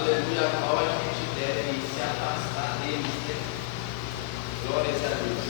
aleluia, a qual a gente deve se afastar deles, né? Glórias a Deus.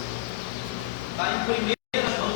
Está em 1 João,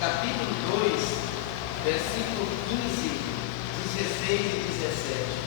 capítulo 2, versículo 15, 16 e 17.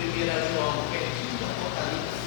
1 João, pertinho do Apocalipse.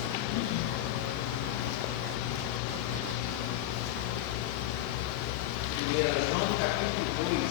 1 João, capítulo 2,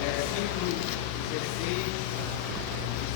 versículo 16 e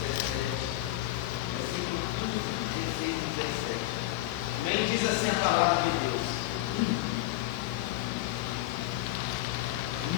17. Versículo 15, 16 e 17. Amém? Diz assim a palavra de Deus: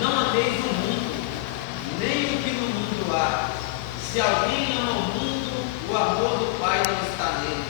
não ameis o mundo, nem o que no mundo há. Se alguém ama o mundo, o amor do Pai não está nele.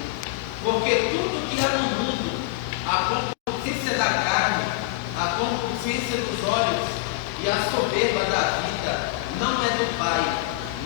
Porque tudo que há no mundo, a concupiscência da carne, a concupiscência dos olhos e a soberba da vida, não é do Pai,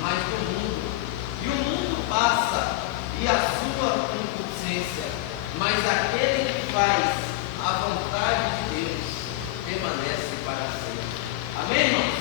mas do mundo. E o mundo passa, e a sua concupiscência, mas aquele que faz a vontade de Deus permanece para sempre. Amém, irmãos?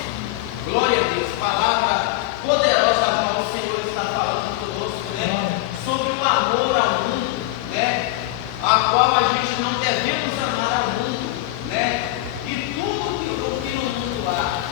Glória a Deus. Palavra poderosa a qual o Senhor está falando conosco, né? Sobre o amor ao mundo, né? A qual a gente não devemos amar ao mundo, né? E tudo o que no mundo há.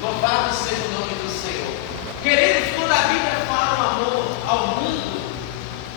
Louvado seja o nome do Senhor. Queridos, quando a Bíblia fala o amor ao mundo,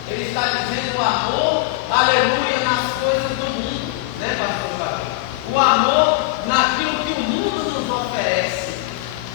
ele está dizendo o amor, aleluia, nas coisas do mundo, né, pastor Fábio? O amor naquilo que o mundo nos oferece.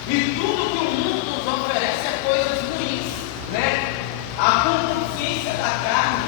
E tudo que o mundo nos oferece é coisas ruins, né? A concupiscência da carne,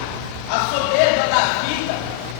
a soberba da vida,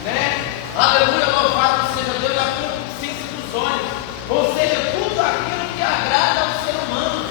né? Aleluia, louvado seja Deus, a concupiscência dos olhos, ou seja, tudo aquilo que agrada ao ser humano,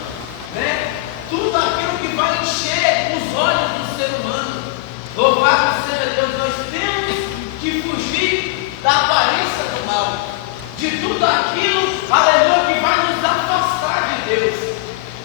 né? Tudo aquilo que vai encher os olhos do ser humano. Louvado seja Deus, nós temos que fugir da aparência do mal, de tudo aquilo, aleluia, que vai nos afastar de Deus,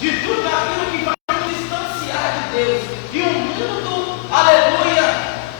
de tudo aquilo que vai nos distanciar de Deus. E o mundo, aleluia,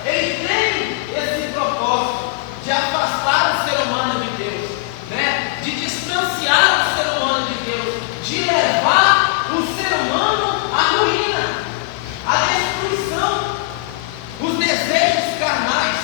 ele tem esse propósito de afastar o ser humano de Deus, né? De distanciar o ser humano de Deus, de levar o ser humano à ruína, à destruição, os desejos carnais,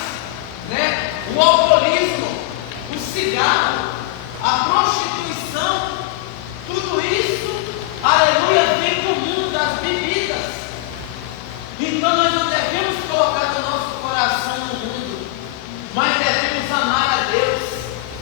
né? O alcoolismo, o cigarro, a prostituição, tudo isso, aleluia, vem do mundo das bebidas. Então nós não devemos colocar o nosso coração no mundo, mas devemos amar a Deus,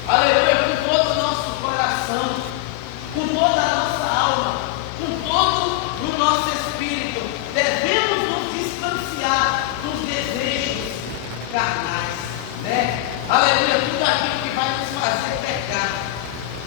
aleluia, com todo o nosso coração, com toda a nossa alma, com todo o nosso espírito. Devemos nos distanciar dos desejos carnais, né? Aleluia, tudo aquilo que vai nos fazer pecar.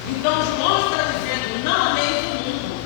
Então João está dizendo: não ameis o mundo,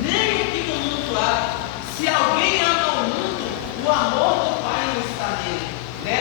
nem o que no mundo há. Se alguém ama o mundo, o amor do Pai não está nele, né?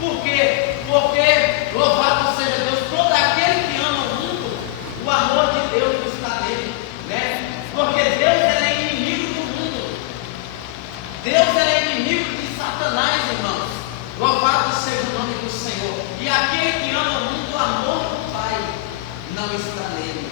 Por quê? Porque, louvado seja Deus, todo aquele que ama o mundo, o amor de Deus não está nele, né? Porque Deus é inimigo do mundo. Deus é inimigo de Satanás, irmãos. Louvado seja o nome do Senhor. E aquele que ama o mundo, o amor do Pai não está nele.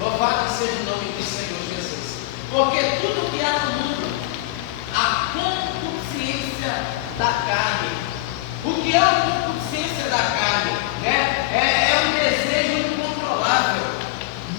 Louvado seja o nome do Senhor Jesus. Porque tudo que há no mundo, a concupiscência da carne. O que é a concupiscência da carne? É um desejo incontrolável.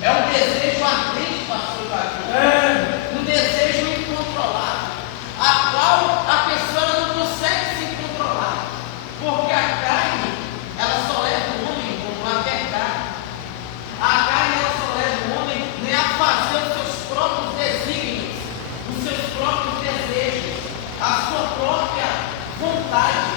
É um desejo ardente, pastor Joaquim. Um desejo incontrolável, a qual a pessoa não consegue se controlar. Porque a carne, ela só leva o homem como a pecar. A carne, ela só leva o homem, né, a fazer os seus próprios desígnios, os seus próprios desejos, a sua própria vontade.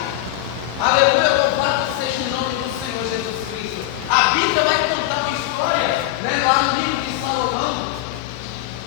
Aleluia, louvado seja o nome do Senhor Jesus Cristo. A Bíblia vai contar uma história, né, lá no livro de Salomão,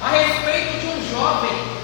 a respeito de um jovem.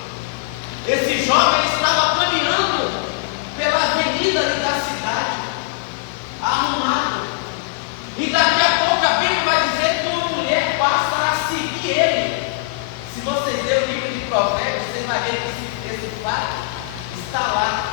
Esse jovem estava caminhando pela avenida ali da cidade, arrumado. E daqui a pouco a Bíblia vai dizer que uma mulher passa a seguir ele. Se vocês lerem o livro de Provérbios, vocês vão ver que esse fato está lá.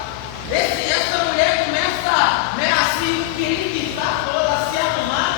Essa mulher começa, né, a se inquiritar toda, a se arrumar,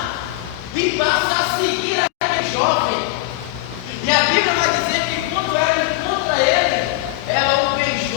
e passa a seguir aquele jovem. E a Bíblia vai dizer que quando ela encontra ele, ela o beijou.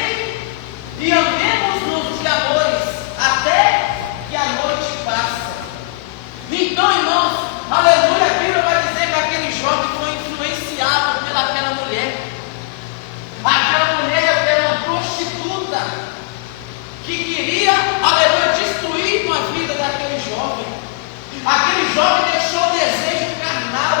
Aquele jovem deixou o desejo carnal,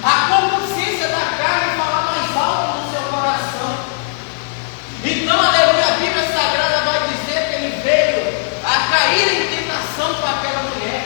a concupiscência da carne falar mais alto no seu coração. Então, aleluia, a Bíblia Sagrada vai dizer que ele veio a cair em tentação com aquela mulher.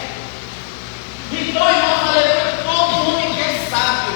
Então, irmãos, aleluia, todo homem que é sábio,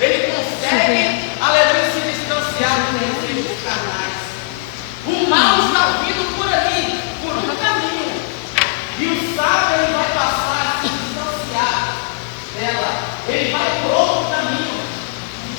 ele consegue, aleluia, se distanciar dos desejos carnais. O mal está vindo por ali, por um caminho, e o sábio ele vai passar a se distanciar dela, ele vai por outro caminho.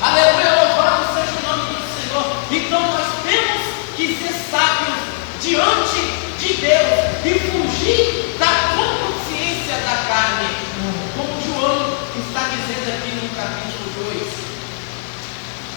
Aleluia, louvado seja o nome do Senhor. Então nós temos que ser sábios diante de Deus e fugir da consciência da carne, como João está dizendo aqui no capítulo 2.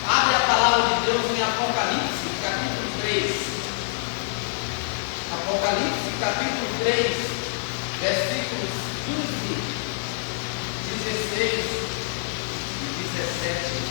Abre a palavra de Deus em Apocalipse, capítulo 3. Apocalipse, capítulo 3, versículos 15, 16 e 17.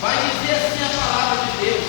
Vai dizer assim a palavra de Deus: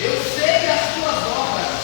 eu sei as tuas obras,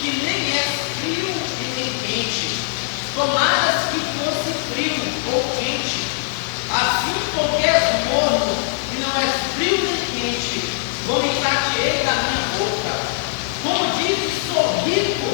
que nem és frio e nem quente. Tomaras que fosse frio ou quente, assim porque és morno e não és frio nem quente, vomitar-te-ei da minha boca. Como dizes, sou rico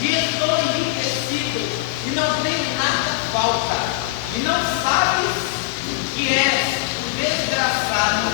e estou enriquecido, e não tenho nada falta, e não sabes que és um desgraçado,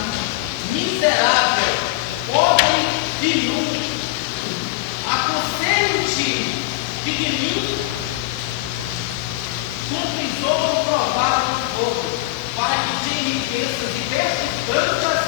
miserável, pobre e nu. Aconselho-te que de mim com tesouro provado no fogo, para que te enriqueças e vestes tantas,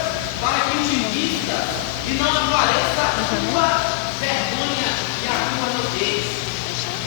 para que te vistas e não apareça a tua vergonha e a tua nudez,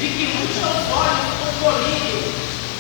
e que os teus olhos com colírio,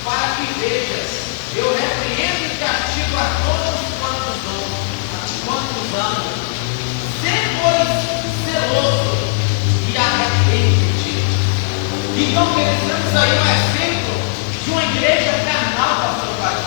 para que vejas. Eu repreendo e castigo a todos quantos amo. Sê, pois, zeloso e arrepende-te. Então, queridos, estamos aí um exemplo de uma igreja carnal, pastor Padre.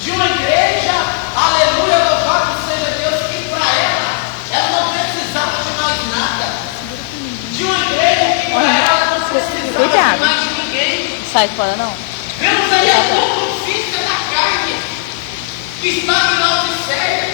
De uma igreja, aleluia, louvado seja Deus, que para ela não precisava de mais nada. De uma igreja que para ela não precisava de mais ninguém. Não sai fora não. Vemos aí a consciência da carne que estava em Laodiceia.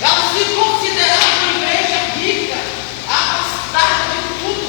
Ela se considerava uma igreja rica, afastada de tudo,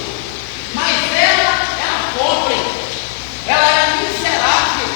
mas ela era pobre, ela era miserável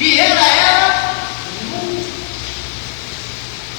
e ela era nu.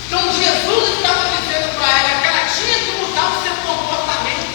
Então Jesus estava dizendo para ela que ela tinha que mudar o seu comportamento.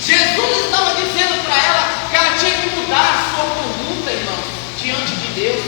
Jesus estava dizendo para ela que ela tinha que mudar a sua conduta, irmão, diante de Deus.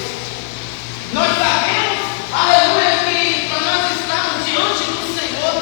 Nós sabemos, aleluia, que para nós estarmos diante do Senhor,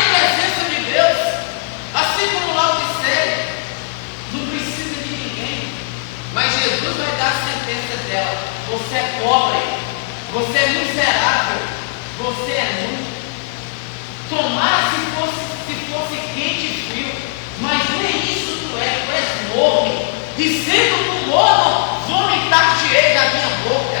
e sendo do modo, vomitar-te-ei da minha boca.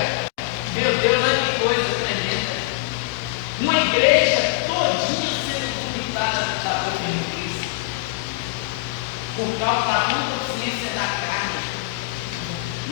Meu Deus, olha que coisa tremenda. Uma igreja todinha sendo vomitada da boca de Cristo, por causa da consciência da carne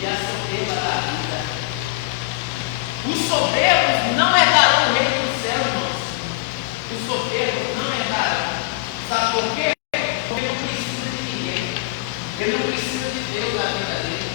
e a soberba da vida. Os soberbos não herdarão o reino do céu, irmãos. Os soberbos não herdarão. Sabe por quê? Porque não precisa de ninguém. Ele não precisa de Deus na vida dele.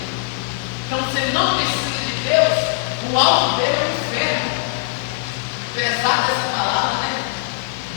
Então, se ele não precisa de Deus, o alvo dele é o inferno. Pesada essa palavra, né?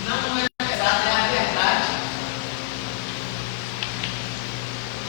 Não é pesada, é a verdade.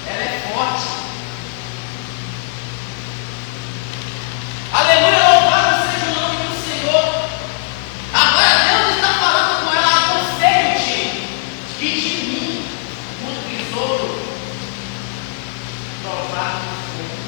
Ela é forte. Aleluia, louvado seja o nome do Senhor. Agora Deus está falando com ela: aconselho-te e de mim um tesouro provado no fogo,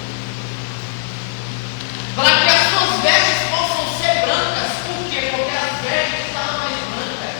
para que as suas vestes possam ser brancas. Por quê? Porque as vestes estavam mais brancas.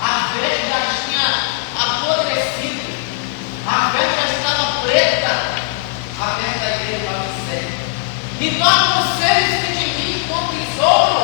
A veste já tinha apodrecido, a veste já estava preta, a veste da igreja da Odisseia. Então aconselho-te de mim com tesouro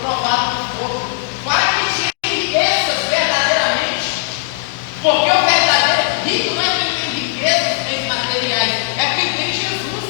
provado no fogo, para que te enriqueças verdadeiramente. Porque o verdadeiro rico não é quem tem riquezas, bens materiais, é quem tem Jesus.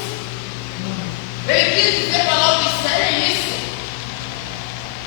Ele quis dizer para a Odisseia isso.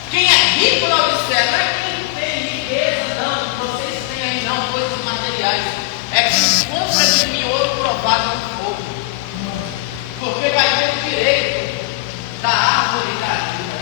Quem é rico na Odisseia não é quem tem riqueza, não. Vocês têm aí não coisas materiais. É quem compra de mim ouro provado no fogo. Porque vai ter o direito da árvore da vida.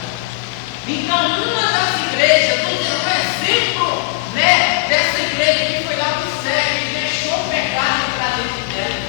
Então, uma das igrejas, um exemplo, né, dessa igreja que foi lá para o céu, que deixou o pecado entrar dentro dela,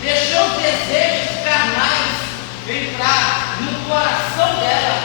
deixou os desejos carnais entrar no coração dela.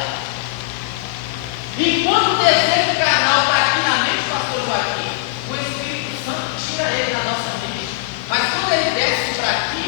E quando o desejo carnal está aqui na mente, pastor Joaquim, o Espírito Santo tira ele da nossa mente. Mas quando ele desce para aqui,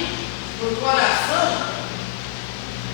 para o coração,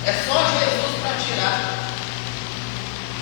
é só Jesus para tirar.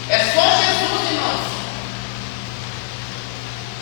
É só Jesus, irmãos.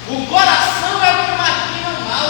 O coração é o que maquina o mal.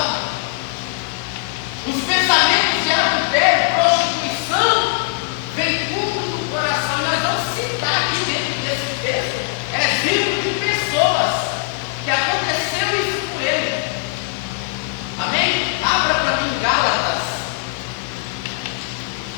Os pensamentos de adultério, prostituição, vem tudo do coração. Nós vamos citar aqui dentro desse texto exemplo de pessoas que aconteceu isso com ele. Amém? Abra para mim Gálatas.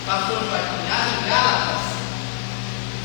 Pastor Joaquim, abre Gálatas,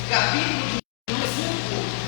capítulo de número 5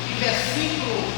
e versículo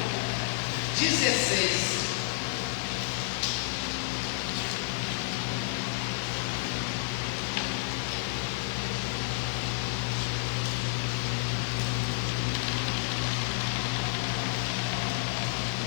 16.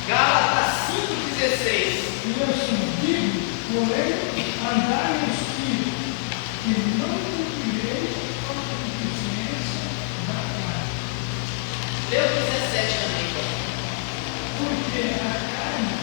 Gálatas 5,16. E assim digo, porém, andai no Espírito, e não cumprireis a concupiscência da carne. Leu 17 também. Porque a carne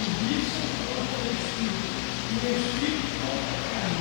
cobiça contra o Espírito, e o Espírito contra a carne.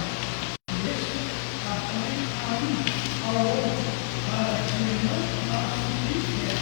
E este atrai a um ao outro, para que não façam o que quer.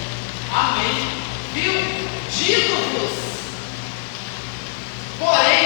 Amém. Viu? Digo-vos, porém,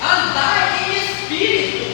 andai em espírito,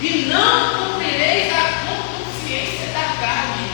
e não cumprireis a consciência da carne.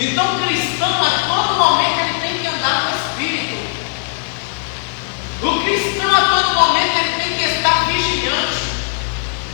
Então, o cristão, a todo momento, ele tem que andar no espírito. O cristão, a todo momento, ele tem que estar vigilante.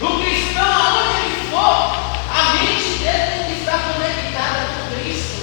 O cristão, aonde ele for, a mente dele tem que estar conectada com Cristo.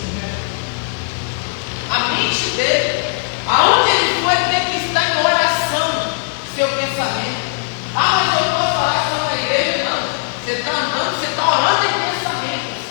A mente dele, aonde ele for, ele tem que estar em oração. Seu pensamento. Ah, mas eu posso orar só na igreja? Não. Você está andando, você está orando em pensamentos.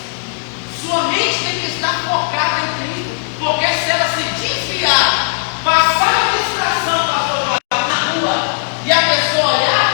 Sua mente tem que estar focada em Cristo. Porque se ela se desviar, passar a distração, pastor, na rua, e a pessoa olhar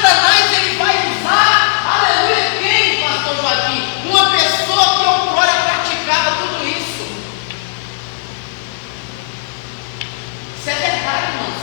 Satanás, ele vai usar, aleluia, quem, pastor Joaquim? Uma pessoa que outrora praticava tudo isso. Isso é verdade, irmãos.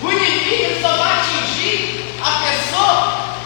O inimigo, ele só vai atingir a pessoa,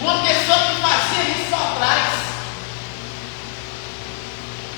uma pessoa que fazia isso atrás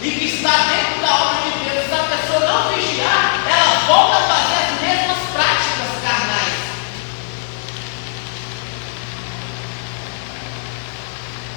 e que está dentro da obra de Deus. Se a pessoa não vigiar, ela volta a fazer as mesmas práticas carnais.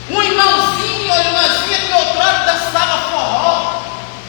Um irmãozinho ou irmãzinha que outrora dançava forró,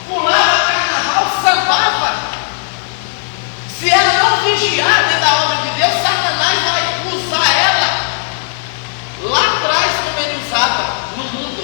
pulava carnaval, sambava. Se ela não vigiar dentro da obra de Deus, Satanás vai usar ela lá atrás como ele usava no mundo.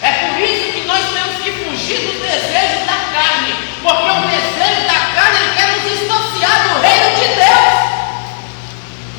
É por isso que nós temos que fugir dos desejos da carne, porque o desejo da carne, ele quer nos distanciar do reino de Deus.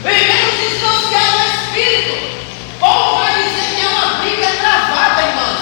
Ele quer nos distanciar do Espírito. Paulo vai dizer que é uma briga travada, irmãos,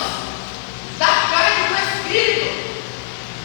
da carne e do Espírito.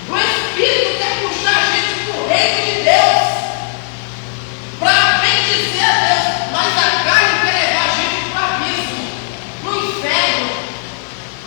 O Espírito quer puxar a gente para o reino de Deus, para bendizer a Deus, mas a carne quer levar a gente para o abismo, para o inferno.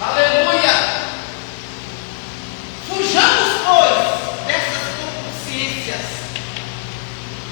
Aleluia! Fujamos, pois, dessas consciências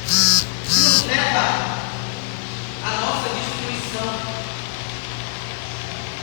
que nos leva à nossa destruição.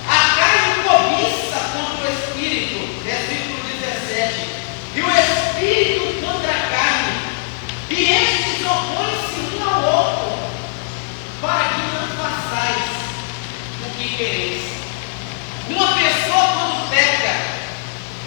A carne cobiça contra o Espírito, versículo 17, e o Espírito contra a carne, e estes opõem-se um ao outro, para que não façais o que quereis. Uma pessoa quando peca,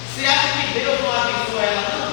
você acha que Deus não avisou ela, não?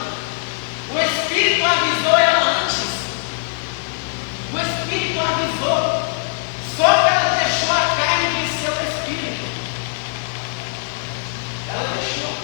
O Espírito avisou ela antes. O Espírito avisou. Só que ela deixou a carne vencer o Espírito. Ela deixou.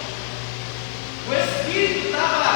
O Espírito estava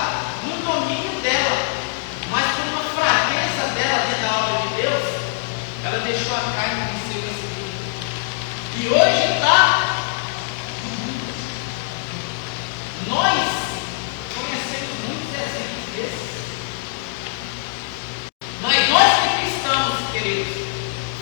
no domínio dela, mas por uma fraqueza dela dentro da obra de Deus, ela deixou a carne vencer o Espírito. E hoje está. Nós conhecemos muitos exemplos desses. Mas nós que cristãos, queridos,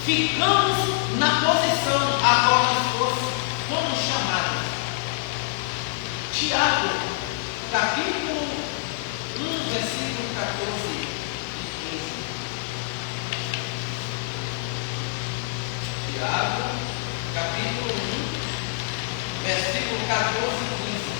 ficamos na posição a qual nós fomos chamados. Tiago, capítulo 1, versículo 14 e 15. Tiago, capítulo 1, versículo 14 e 15.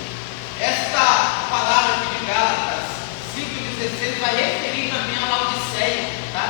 Esta palavra aqui de Gálatas 5,16 vai referir também a Laodiceia, tá?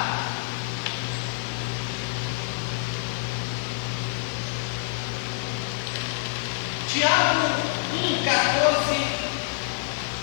Tiago 1, 14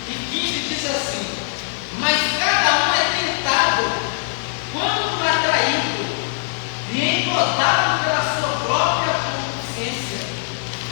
e 15 diz assim: mas cada um é tentado quando atraído e engodado pela sua própria consciência.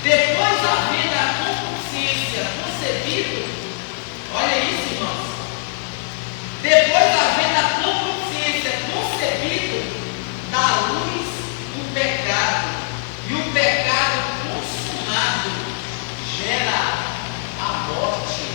Depois, havendo a consciência concebido, olha isso, irmãos. Depois, havendo a consciência concebido, dá luz o pecado, e o pecado consumado gera a morte.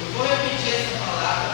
Eu vou repetir essa palavra.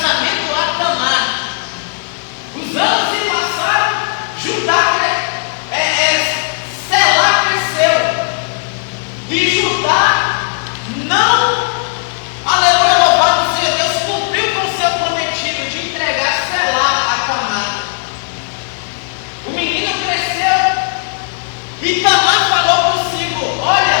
E Tamar falou consigo: olha,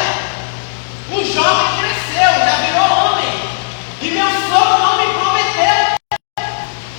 o jovem cresceu, já virou homem, e meu sogro não me prometeu.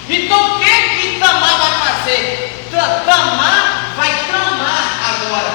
Então o que Tamar vai fazer? Tamar vai tramar agora,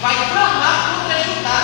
vai tramar contra Judá.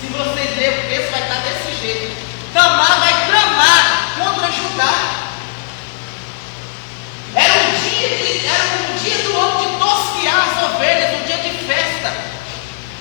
Se vocês lerem o texto, vai estar desse jeito. Tamar vai tramar contra Judá. Era um dia do ano de tosquiar as ovelhas, um dia de festa.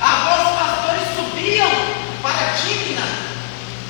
Agora os pastores subiam para Tímina,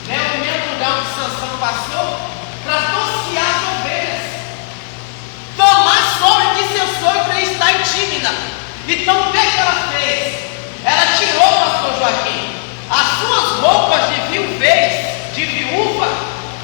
o mesmo lugar onde Sansão passou, para tosquiar as ovelhas. Tamar soube que seu sogro está em Tímina. Então o que ela fez? Ela tirou, pastor Joaquim, as suas roupas de viúva,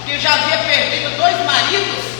que já havia perdido 2 maridos,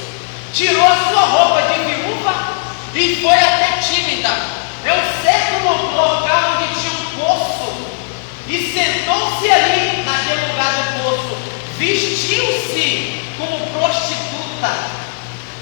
tirou a sua roupa de viúva e foi até Tímina. É um certo local onde tinha um poço, e sentou-se ali naquele lugar do poço, vestiu-se como prostituta.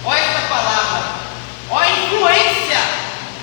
Olha essa palavra, olha a influência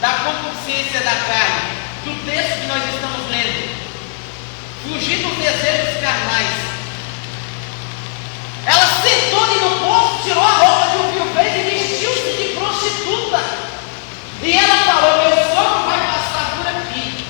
da concupiscência da carne, do texto que nós estamos lendo. Fugir dos desejos carnais. Ela sentou ali no poço, tirou a roupa de um viuvez e vestiu-se de prostituta. E ela falou: meu sogro vai passar por aqui,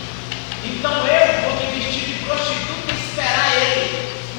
então eu vou me vestir de prostituta e esperar ele.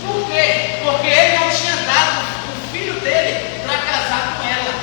Por quê? Porque ele não tinha dado o filho dele para casar com ela.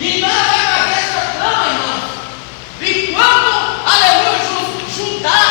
Então ela vai fazer essa trama, irmão. E quando, aleluia, Judá,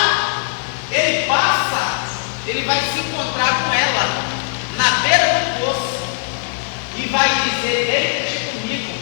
ele passa, ele vai se encontrar com ela na beira do poço e vai dizer: deita-te comigo.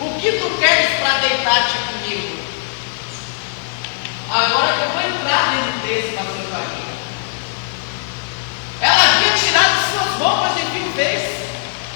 O que tu queres para deitar-te comigo? Agora que eu vou entrar dentro desse, pastor Joaquim. Ela havia tirado suas roupas de viuvez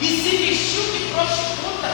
e se vestiu de prostituta.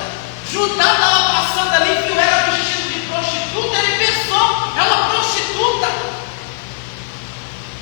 Judá estava passando ali, viu ela vestida de prostituta, ele pensou: é uma prostituta.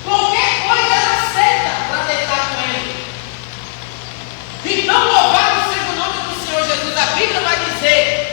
Qualquer coisa ela aceita para deitar com ele. Então, louvado seja o nome do Senhor Jesus. A Bíblia vai dizer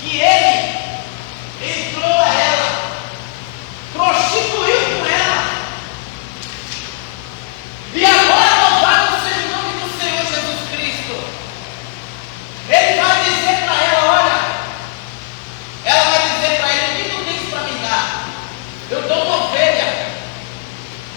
que ele entrou a ela, prostituiu com ela. E agora, louvado seja o nome do Senhor Jesus Cristo. Ele vai dizer para ela: olha, ela vai dizer para ele: o que tu tens para me dar? Eu dou uma ovelha.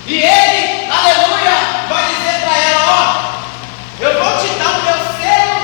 E ele, aleluia, vai dizer para ela: ó, eu vou te dar o meu selo,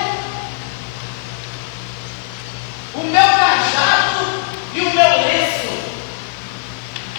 o meu cajado e o meu lenço.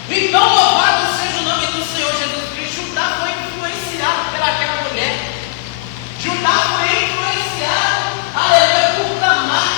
Então, louvado seja o nome do Senhor Jesus Cristo. Judá foi influenciado pelaquela mulher. Judá foi influenciado, aleluia, por Tamar,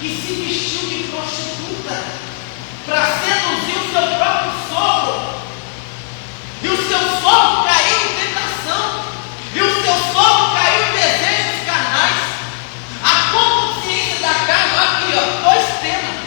que se vestiu de prostituta para seduzir o seu próprio sogro. E o seu sogro caiu em tentação. E o seu sogro caiu em desejos carnais. A consciência da carne, aqui, ó, 2 temas.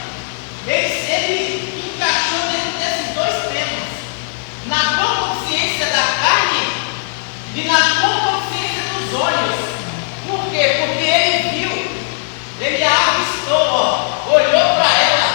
Ele encaixou dentro desses 2 temas. Na consciência da carne e na consciência dos olhos. Por quê? Porque ele viu, ele a avistou, ó, olhou para ela,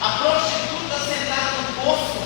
a prostituta sentada no poço,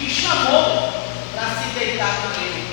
e chamou para se deitar com ele.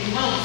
Irmãos,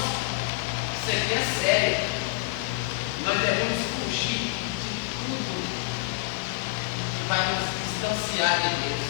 isso aqui é sério. Nós devemos fugir de tudo que vai nos distanciar de Deus,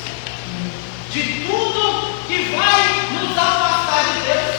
de tudo que vai nos afastar de Deus.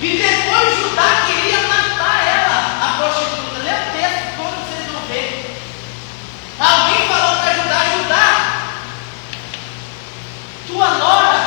E depois Judá queria matar ela, a prostituta. Lê o texto, todos vocês vão ver. Alguém falou para Judá: Judá, tua nora,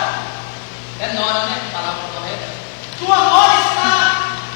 é nora, né? Palavra correta. Tua nora está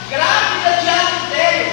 grávida de adultério.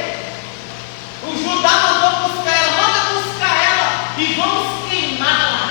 O Judá mandou buscar ela, manda buscar ela e vamos queimá-la.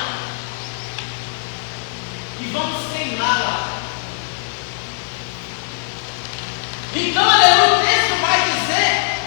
Então, aleluia, o texto vai dizer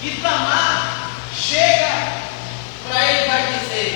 que Tamar chega para ele e vai dizer: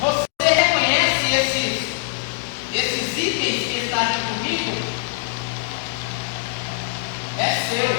você reconhece esses itens que estão aqui comigo? É seu.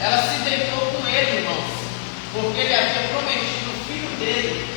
Ela se deitou com ele, irmãos, porque ele havia prometido o filho dele,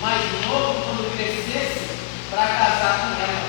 mais novo, quando crescesse, para casar com ela.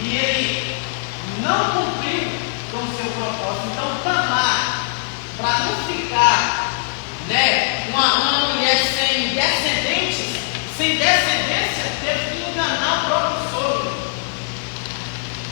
E ele não cumpriu com o seu propósito. Então, Tamar, para não ficar, uma mulher sem descendentes, sem descendência, teve que enganar o próprio sogro.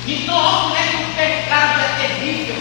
Então, olha como é que o pecado é terrível.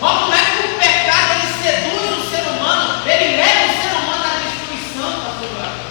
Olha como é que o pecado ele seduz o ser humano, ele leva o ser humano à destruição, pastor Joaquim.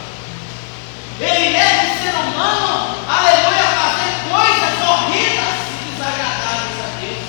Ele leva o ser humano, aleluia, a fazer coisas horríveis e desagradáveis a Deus.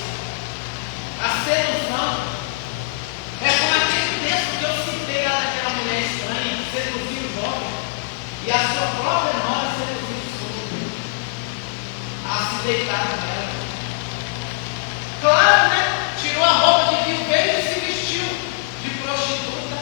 A sedução é como aquele texto que eu citei lá daquela mulher estranha, que seduziu o jovem, e a sua própria nora seduziu o sogro a se deitar com ela. Claro, tirou a roupa de viúva e se vestiu de prostituta.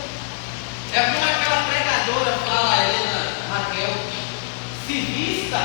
É como aquela pregadora fala a Helena Raquel: se vista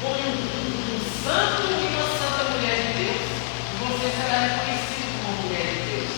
como um santo e uma santa mulher de Deus, e você será reconhecido como mulher de Deus,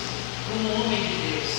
como homem de Deus.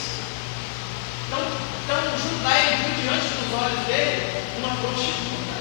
Então Judá viu diante dos olhos dele uma prostituta.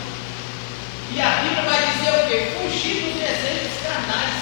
E a Bíblia vai dizer o quê? Fugir dos desejos carnais,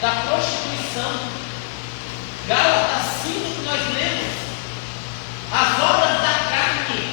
da prostituição. Gálatas 5 que nós lemos, as obras da carne,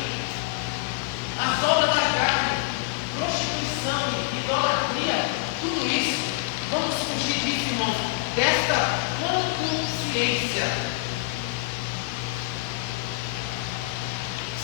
prostituição, idolatria, tudo isso. Vamos fugir disso, irmãos, desta consciência.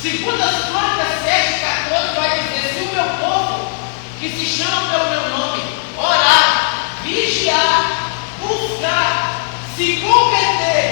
Segundo as Crônicas 7:14 vai dizer: se o meu povo, que se chama pelo meu nome, orar, vigiar, buscar, se converter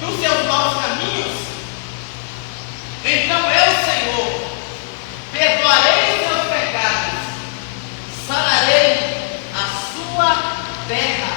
dos seus maus caminhos, então eu, Senhor, perdoarei os seus pecados, sararei a sua terra.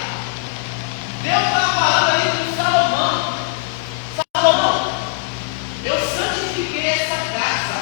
Deus está falando aí com Salomão. Salomão, eu santifiquei essa casa,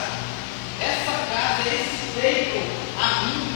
esse templo a mim.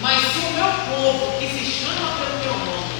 Mas se o meu povo, que se chama pelo meu nome,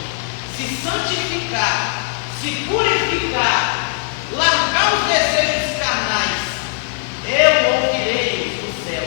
se santificar, se purificar, largar os desejos carnais, eu ouvirei do céu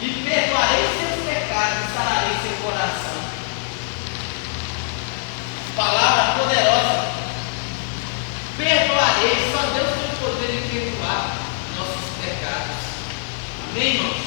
e perdoarei seus pecados e sararei seu coração. Palavra poderosa. Perdoarei. Só Deus tem o poder de perdoar nossos pecados. Amém, irmãos?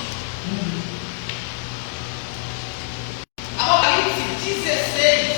Apocalipse 16,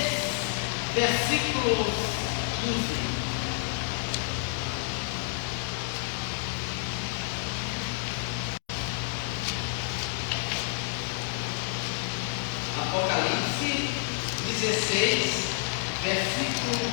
versículos 15. Apocalipse 16, versículo 15.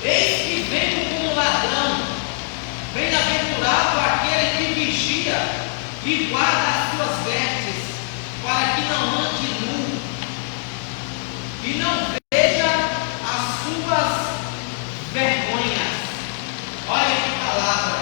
Eis que venho como ladrão, bem-aventurado aquele que vigia e guarda as suas vestes, para que não ande nu e não veja as suas vergonhas. Olha que palavra.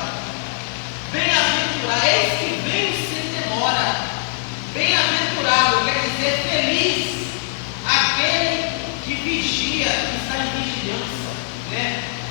Bem-aventurado, eis que venho sem demora. Bem-aventurado quer dizer feliz aquele que vigia, que está em vigilância,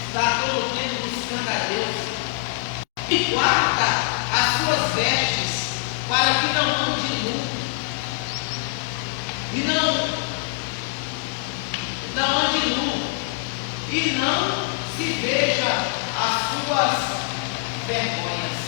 está todo o tempo buscando a Deus e guarda as suas vestes, para que não ande nu e não ande nu e não se veja as suas vergonhas.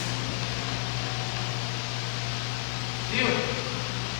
Viu?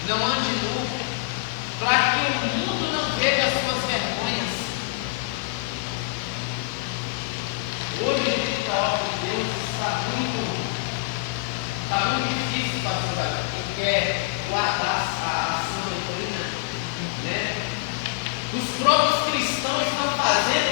Não ande nu, para que o mundo não veja as suas vergonhas. Hoje, a obra de Deus está muito difícil para quem quer guardar a sã doutrina, Os próprios cristãos estão fazendo,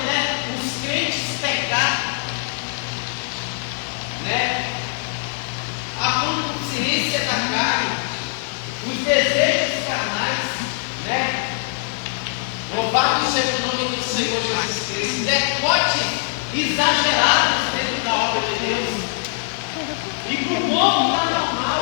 os crentes pecar, a consciência da carne, os desejos carnais, Louvado seja o nome do Senhor Jesus Cristo. Decotes exagerados dentro da obra de Deus. E para o povo está normal.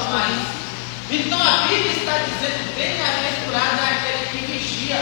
nós mais. Então a Bíblia está dizendo: bem-aventurado é aquele que vigia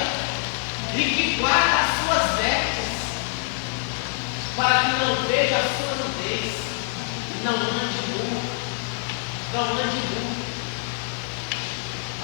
e que guarda as suas vestes, para que não veja a sua nudez e não ande nu. Não ande nu.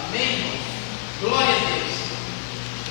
Amém, irmãos? Glória a Deus.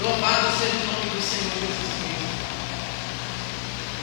Louvado seja o nome do Senhor Jesus Cristo.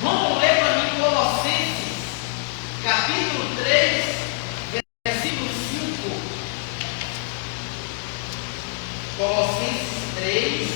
Vamos ler para mim Colossenses, capítulo 3, versículo 5. Colossenses 3,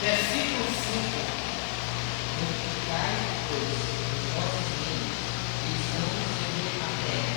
versículo 5. Multiplicai, pois, os vossos bens, que estão sobre a terra,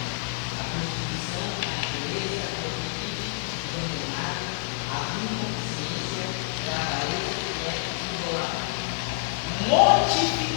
a constituição, a natureza, a apetite, o dominado, a inconsciência, a avareza que é idolatria. Mortificai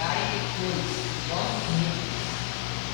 Multiplicai, pois, os vossos bens,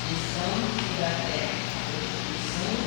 que estão sobre a terra, a constituição,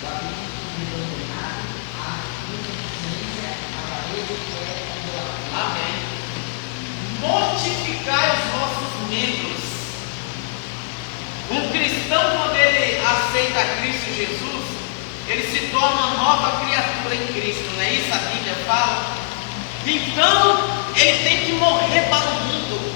o apetite, o dominado, a inconsciência, a avareza que é idolatria. Amém. Mortificai os vossos membros. Um cristão, quando ele aceita Cristo Jesus, ele se torna uma nova criatura em Cristo, não é isso? A Bíblia fala. Então, ele tem que morrer para o mundo.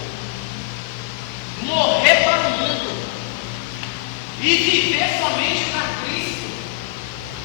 Morrer para o mundo. E viver somente para Cristo.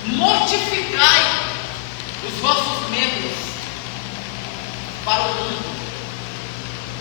Mortificai os vossos membros para o mundo,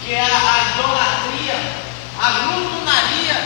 que é a idolatria, a glutonaria,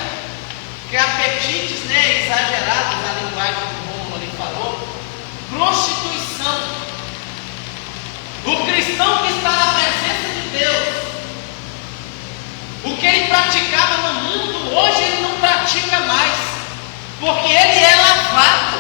que é apetites, né, exagerados, a linguagem que o Romulo ali falou, prostituição. O cristão que está na presença de Deus, o que ele praticava no mundo, hoje ele não pratica mais, porque ele é lavado,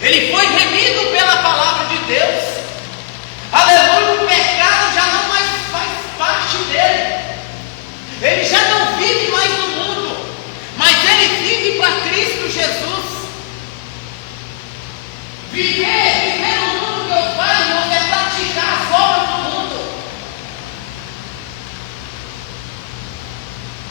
ele foi remido pela palavra de Deus. Aleluia, o pecado já não mais faz parte dele. Ele já não vive mais no mundo, mas ele vive para Cristo Jesus. Viver no mundo que eu falo, irmãos, é praticar as obras do mundo.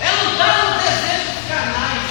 É andar nos desejos carnais.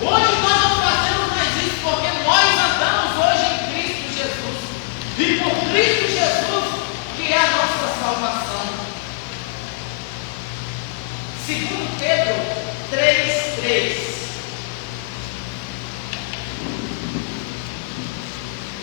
Hoje nós não fazemos mais isso, porque nós andamos hoje em Cristo Jesus. E por Cristo Jesus, que é a nossa salvação. Segundo Pedro 3:3.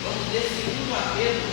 Vamos ler segundo a Pedro,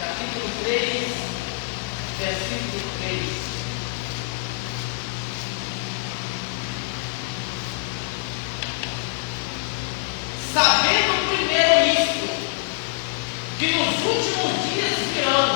capítulo 3, versículo 3. Sabendo primeiro isto, que nos últimos dias virão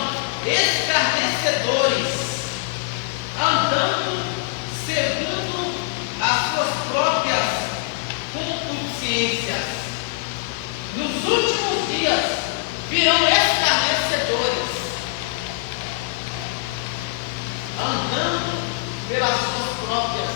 escarnecedores, andando segundo as suas próprias concupiscências. Nos últimos dias virão escarnecedores, andando pelas suas próprias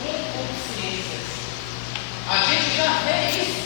concupiscências. A gente já vê isso.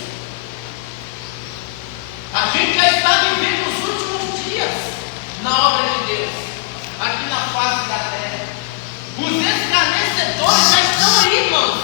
A gente já está vivendo os últimos dias na obra de Deus, aqui na face da terra. Os escarnecedores já estão aí, irmãos,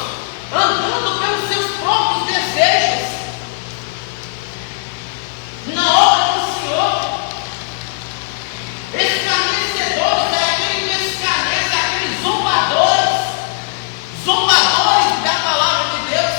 andando pelos seus próprios desejos, na obra do Senhor. Escarnecedores é aquele que escarnece, aqueles zombadores da palavra de Deus,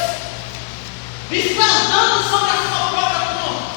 está andando sobre a sua própria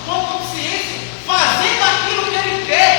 consciência, fazendo aquilo que ele quer.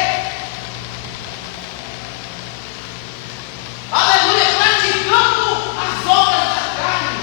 Aleluia, praticando as obras da carne.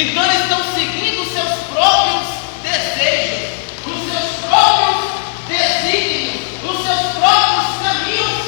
Então eles estão seguindo os seus próprios desejos, os seus próprios desígnios, os seus próprios caminhos.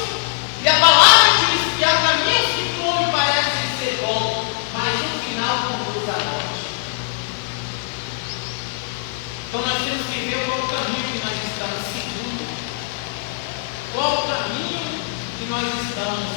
E a palavra diz que há caminhos que para o homem parecem ser bons, mas no final conduz à morte. Então nós temos que ver qual o caminho que nós estamos seguindo. Qual o caminho que nós estamos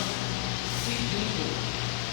seguindo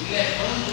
e levando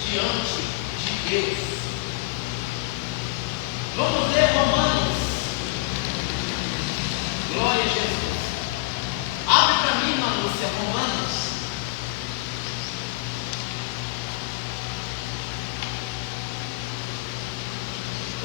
diante de Deus. Vamos ler Romanos. Glória a Jesus. Abre para mim, irmã Lúcia, Romanos.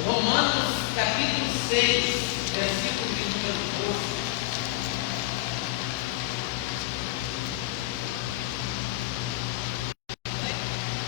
Romanos capítulo 6, versículo de número 12.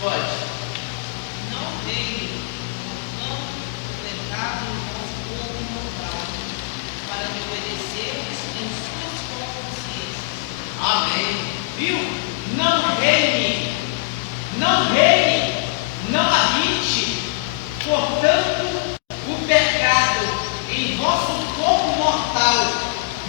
Pode. Não veio, não levado o nosso povo mortal, para me obedecer em suas consciências. Amém. Viu? Não reine, não reine, não habite, portanto, o pecado em vosso corpo mortal.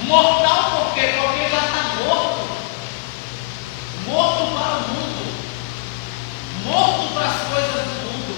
Mortal por quê? Porque já está morto. Morto para o mundo. Morto para as coisas do mundo.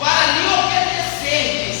Para lhe obedecerdes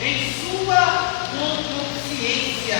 em sua consciência.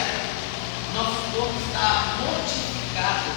Nosso corpo está mortificado.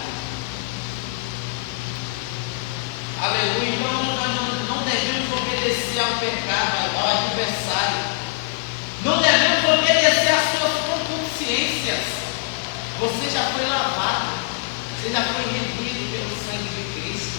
Aleluia. Então nós não devemos obedecer ao pecado, ao adversário. Não devemos obedecer às suas consciências. Você já foi lavado. Você já foi remido pelo sangue de Cristo.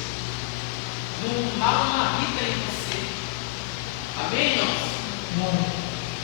Não mal não habita em você. Amém, irmãos?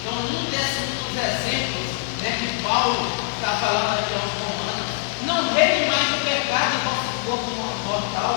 Então, um dos exemplos, né, que Paulo está falando aqui aos Romanos, não reine mais o pecado em nosso corpo mortal,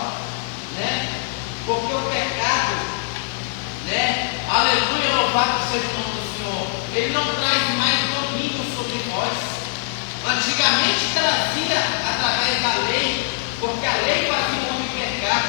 né? Porque o pecado, né? Aleluia, louvado seja o nome do Senhor. Ele não traz mais domínio sobre vós. Antigamente trazia através da lei, porque a lei fazia o homem pecar.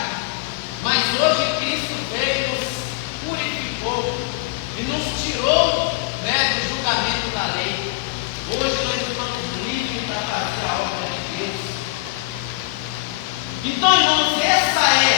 Mas hoje Cristo veio, nos purificou e nos tirou, né, do julgamento da lei. Hoje nós estamos livres para fazer a obra de Deus. Então, irmãos, essa é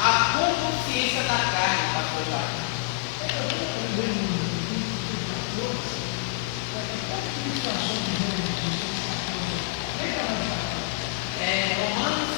a consciência da carne, pastor Jacques. Romanos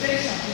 6,14.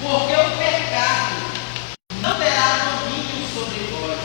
Porque o pecado não terá domínio sobre vós,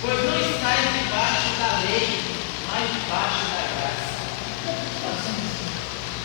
pois não estáis debaixo da lei, mas debaixo da graça.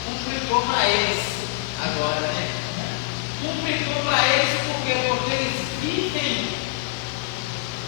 Complicou para eles agora, né? Complicou para eles porque eles vivem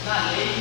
na lei,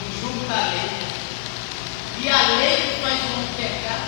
no jugo da lei. E a lei faz o homem pecar.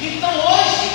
Então hoje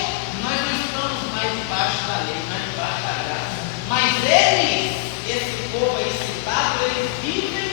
nós não estamos mais debaixo da lei, mais debaixo da graça. Mas eles, esse povo aí citado, eles vivem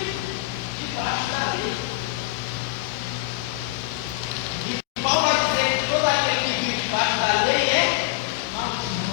debaixo da lei. E Paulo vai dizer que todo aquele que vive debaixo da lei é maldito.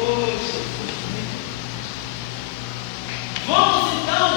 Oh, Jesus. Vamos então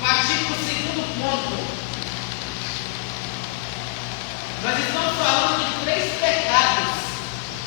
partir para o segundo ponto. Nós estamos falando de 3 pecados,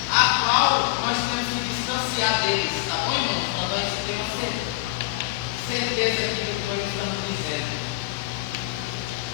a qual nós temos que distanciar deles, tá bom, irmão? Para nós termos certeza aqui do que nós estamos dizendo.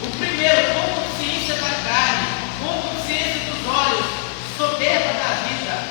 O primeiro, com consciência da carne, com consciência dos olhos, soberba da vida.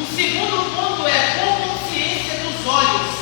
O segundo ponto é com consciência dos olhos.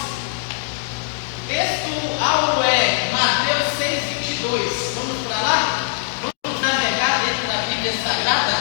Texto algo é Mateus 6,22. Vamos para lá? Sagrada?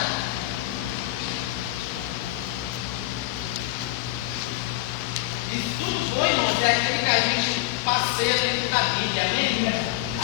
Estudo bom, irmãos, é aquele que a gente passeia dentro da Bíblia, amém?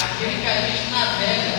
Aquele que a gente navega.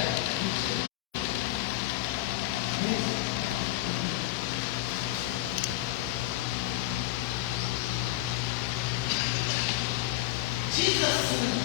Diz assim,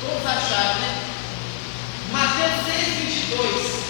todos acharam, né? Mateus 6:22.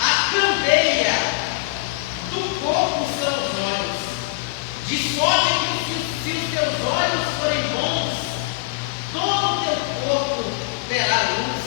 A candeia do corpo são os olhos. De sorte que se os teus olhos forem bons, todo o teu corpo terá luz.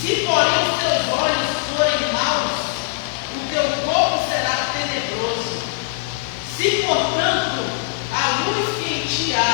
Se porém os teus olhos forem maus, o teu corpo será tenebroso. Se portanto a luz que em ti há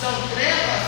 são trevas,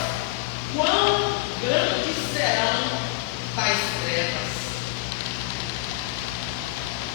quão grandes serão tais trevas?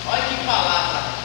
Olha que palavra.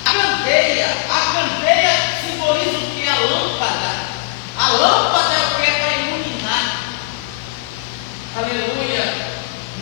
A candeia simboliza o que? A lâmpada. A lâmpada é o que? É para iluminar. Aleluia.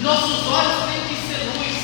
Nossos olhos têm que ser luz.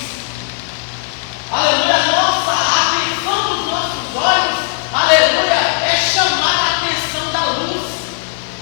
Aleluia. A atenção dos nossos olhos, aleluia, é chamar a atenção da luz.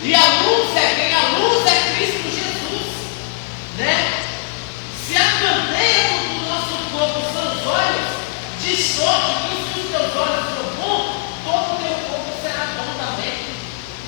E a luz é quem? A luz é Cristo Jesus, né? Se a candeia do nosso corpo são os olhos, de sorte que se os teus olhos forem bons, todo o teu corpo será bom também.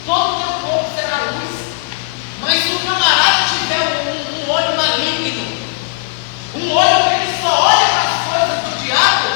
Todo o teu corpo será luz. Mas se o camarada tiver um olho maligno, um olho que ele só olha para as coisas do diabo,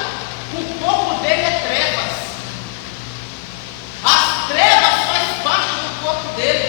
o corpo dele é trevas. As trevas fazem parte do corpo dele.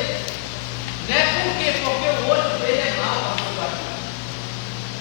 Né? Por quê? Porque o olho dele é mau,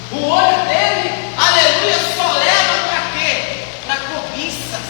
o olho dele, aleluia, só leva para quê? Para cobiças.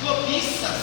Cobiças.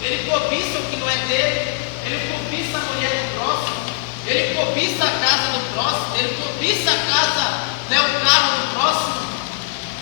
Ele cobiça o que não é dele. Ele cobiça a mulher do próximo. Ele cobiça a casa do próximo. Ele cobiça a casa, né, o carro do próximo.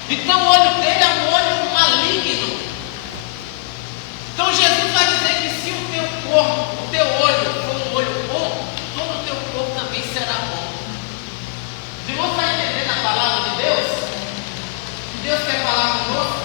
Então o olho dele é um olho maligno. Então Jesus vai dizer que se o teu corpo, o teu olho for um olho bom, todo o teu corpo também será bom. O irmão está entendendo a palavra de Deus? Que Deus quer falar conosco?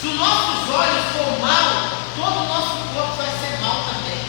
Se os nossos olhos for mal, todo o nosso corpo vai ser mal também.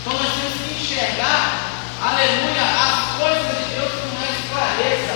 Então nós temos que enxergar, aleluia, as coisas de Deus com mais clareza.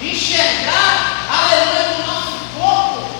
Enxergar, aleluia, o nosso corpo,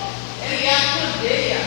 ele é a candeia.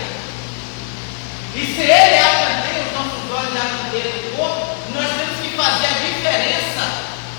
E se ele é a candeia, os nossos olhos é a candeia do corpo, nós temos que fazer a diferença.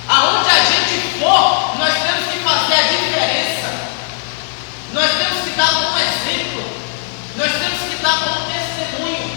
Aonde a gente for, nós temos que fazer a diferença. Nós temos que dar um exemplo. Nós temos que dar um testemunho.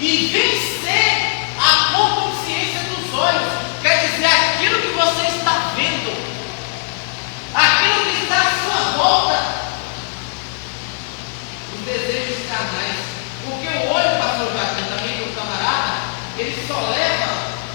E vencer a consciência dos olhos. Quer dizer, aquilo que você está vendo, aquilo que está à sua volta, os desejos carnais. Porque o olho, pastor Jacques, também do camarada, ele só leva,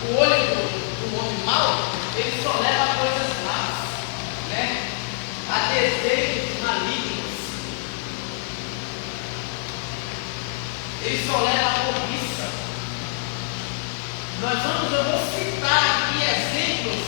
o olho do homem mau, ele só leva a coisas más, né? A desejos malignos. Ele só leva a cobiça. Eu vou citar aqui exemplos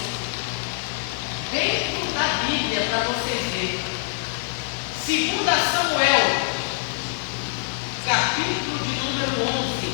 dentro da Bíblia para vocês verem. 2 Samuel, capítulo de número 11,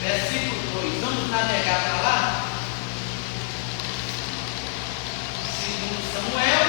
versículo 2. Vamos navegar para lá? 2 Samuel,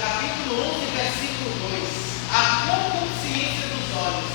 capítulo 11, versículo 2. A consciência dos olhos.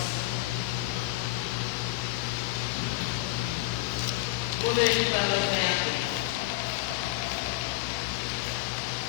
Vou ler aqui para nós ganhar tempo.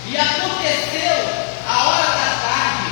E aconteceu a hora da tarde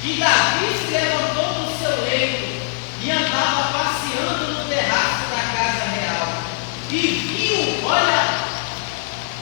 que Davi se levantou do seu leito e andava passeando no terraço da casa real. E viu, olha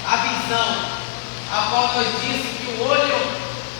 a visão, a qual nós disse que o olho,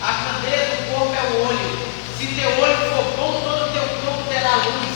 a candeia do corpo é o olho. Se teu olho for bom, todo o teu corpo terá luz.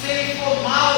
Se ele for mau,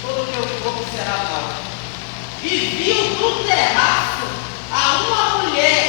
todo o teu corpo será mau. E viu no terraço a uma mulher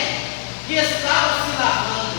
que estava se lavando.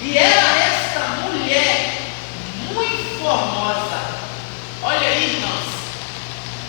E era esta mulher muito formosa. Olha aí, irmãos,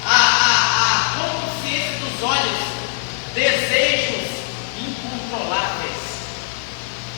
a consciência dos olhos, desejos incontroláveis.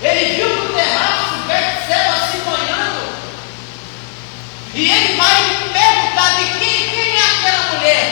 Ele viu no terraço Betseba se banhando. E ele vai perguntar de quem é aquela mulher.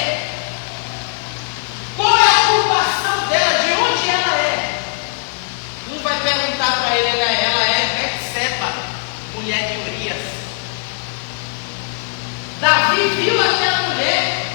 Davi viu aquela mulher.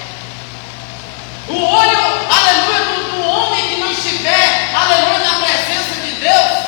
O olho, aleluia, do homem que não estiver, aleluia, na presença de Deus,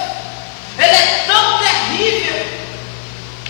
ele é tão terrível,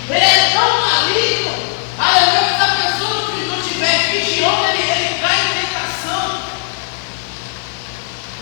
ele é tão maligno, aleluia, que se a pessoa não estiver vigiando, ele cai em tentação.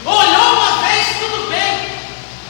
Olhou uma vez, tudo bem,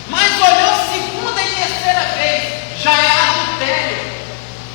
mas olhou segunda e terceira vez, já é adultério,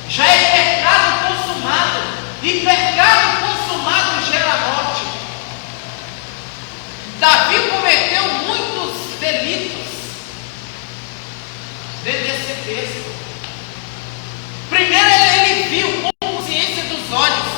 já é pecado consumado, e pecado consumado gera morte. Davi cometeu muitos delitos dentro desse texto. Primeiro, ele viu com consciência dos olhos,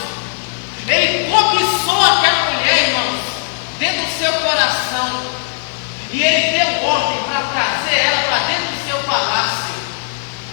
ele cobiçou aquela mulher, irmãos, dentro do seu coração, e ele deu ordem para trazer ela para dentro do seu palácio,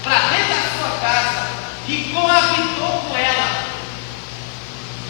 para dentro da sua casa, e coabitou com ela,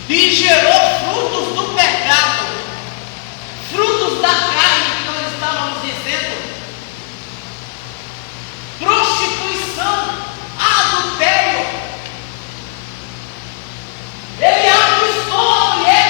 e gerou frutos do pecado, frutos da carne que nós estávamos dizendo, prostituição, adultério. Ele avistou a mulher.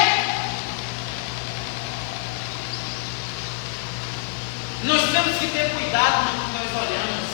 Nós temos que ter cuidado no que nós olhamos,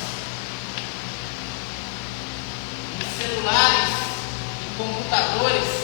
em celulares, em computadores.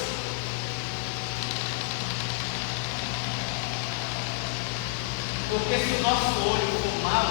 Porque se o nosso olho for mau,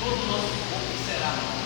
todo o nosso corpo será mau.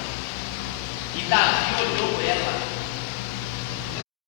E Davi olhou ela.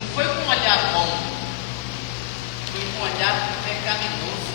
Não foi com um olhar bom, foi com um olhar pecaminoso.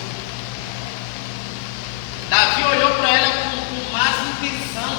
Davi olhou para ela com más intenção.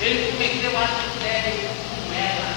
Ele cometeu adultério com ela.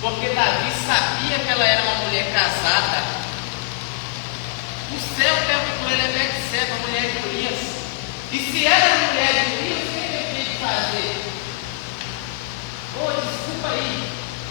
Porque Davi sabia que ela era uma mulher casada. O céu perguntou ele é Betseba, a mulher de Urias. E se ela era mulher de Urias, o que ele tem que fazer? Oh, desculpa aí,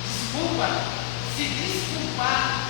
desculpa, se desculpar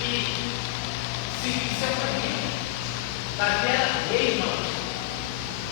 e se isso é para mim. Davi era rei, irmão.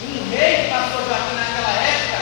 Um rei, pastor Joaquim, naquela época,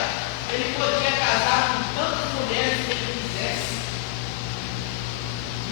ele podia casar com tantas mulheres que ele quisesse.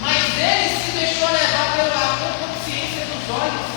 Mas ele se deixou levar pela consciência dos olhos,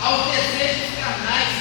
aos desejos carnais.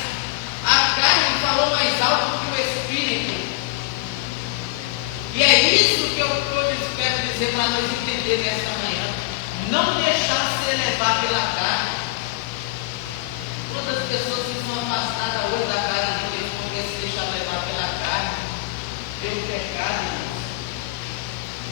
A carne falou mais alto que o espírito. E é isso que eu espero dizer para nós entender nesta manhã. Não deixar se levar pela carne. Todas as pessoas que são afastadas hoje da casa de Deus porque se deixar levar pela carne, pelo pecado, irmãos.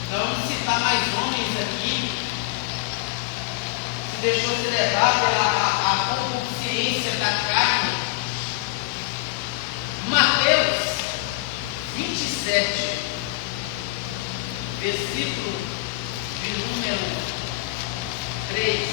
Então, vamos citar mais homens aqui. Se deixou se levar pela consciência da carne. Mateus 27, versículo de número 3.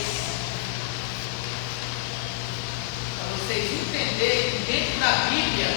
Para vocês entenderem que dentro da Bíblia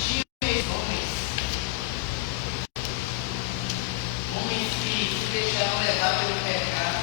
tinha homens que se deixaram levar pelo pecado,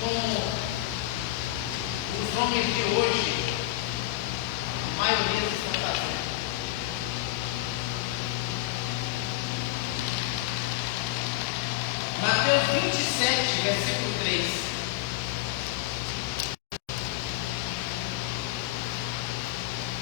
como os homens de hoje, a maioria estão fazendo. Mateus 27, versículo 3.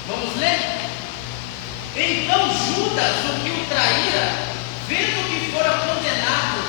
Vamos ler? Então Judas, o que o traíra, vendo que fora condenado,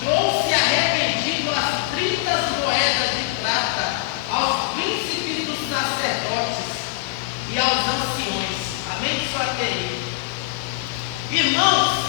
trouxe arrependido as 30 moedas de prata aos príncipes dos sacerdotes e aos anciões. Amém? Só até aí. Irmãos,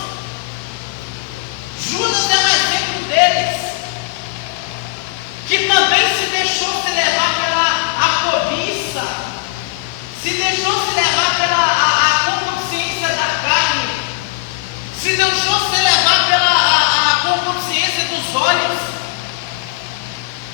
Judas é um exemplo deles, que também se deixou se levar pela cobiça, se deixou se levar pela consciência da carne, se deixou se levar pela consciência dos olhos.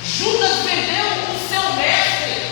Judas vendeu o seu mestre,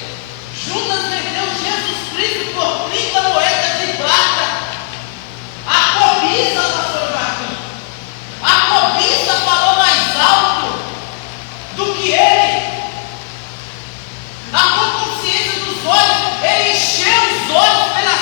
Judas vendeu Jesus Cristo por 30 moedas de prata. A cobiça, pastor Joaquim, a cobiça falou mais alto do que ele. A consciência dos olhos, ele encheu os olhos pela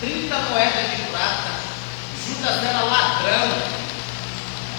30 moedas de prata. Judas era ladrão.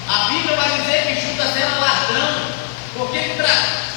A Bíblia vai dizer que Judas era ladrão, porque ele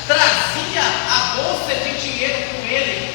trazia a bolsa de dinheiro com ele.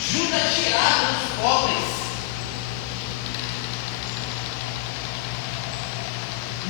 Judas tirava dos pobres.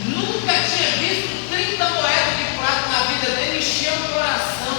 Nunca tinha visto 30 moedas de prata na vida dele, encheu o coração.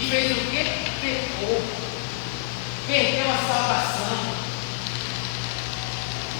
E fez o quê? Pecou. Perdeu a salvação.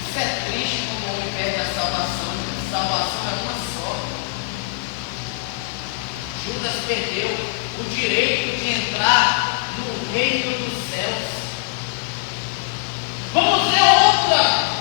Isso é triste quando o homem perde a salvação. Salvação é uma só. Judas perdeu o direito de entrar no reino dos céus. Vamos ver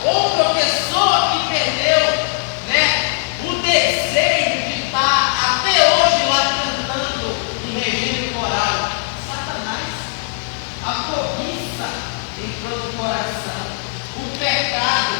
outra pessoa que perdeu, né, o desejo de estar até hoje lá cantando em regime coral. Satanás. A cobiça entrou no coração. O pecado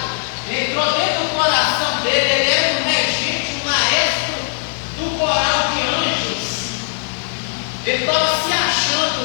entrou dentro do coração dele. Ele era um regente, um maestro do coral de anjos. Ele estava se achando,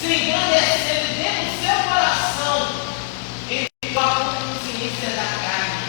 se engrandecendo dentro do seu coração, com a consciência da carne.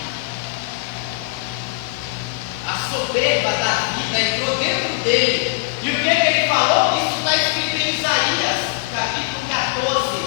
A soberba da vida entrou dentro dele. E o que ele falou? Isso está escrito em Isaías, capítulo 14.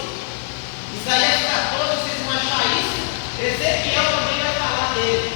Isaías 14, vocês vão achar isso. Ezequiel também vai falar dele.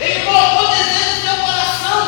Ele colocou desejo no seu coração.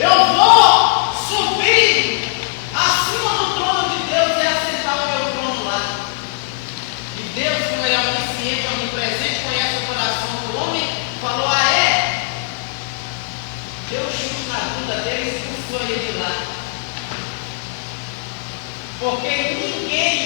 Eu vou subir acima do trono de Deus e assentar o meu trono lá. E Deus, como é onisciente, onipresente, conhece o coração do homem, falou: ah, é? Deu um chute na bunda dele e expulsou ele de lá. Porque ninguém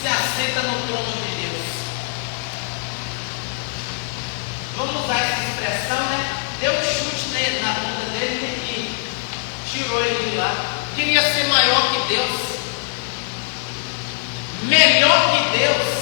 se assenta no trono de Deus. Vamos usar essa expressão, né? Deu um chute nele, na bunda dele e tirou ele de lá. Queria ser maior que Deus, melhor que Deus.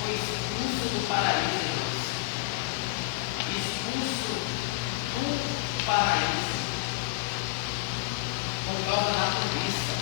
Foi expulso do paraíso, irmãos. Expulso do paraíso por causa da cobiça.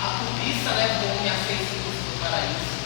A cobiça leva o homem a ser expulso do paraíso.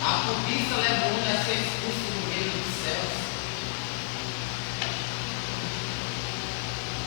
A cobiça leva o homem a ser expulso do reino dos céus.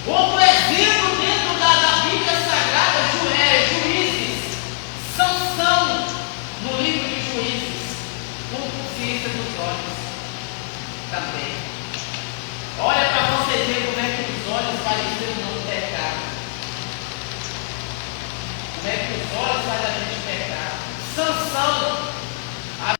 Outro exemplo dentro da Bíblia Sagrada, Juízes, Sansão, no livro de Juízes, com consciência dos olhos também. Olha para você ver como é que os olhos fazem ser um não pecado. Como é que os olhos fazem a gente pecar. Sansão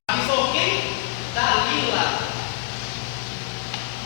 avisou quem? Dalila.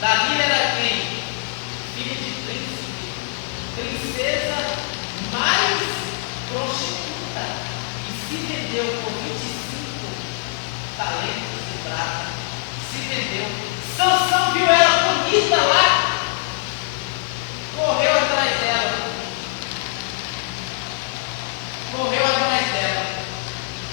Dalila era quem? Filha de príncipe, princesa mais prostituta, e se vendeu por 25 talentos de prata. Se vendeu. Sansão viu ela bonita lá, correu atrás dela. Correu atrás dela.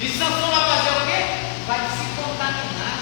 E Sansão vai fazer o quê? Vai se contaminar.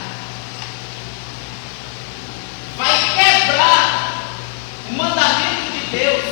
Vai quebrar o mandamento de Deus.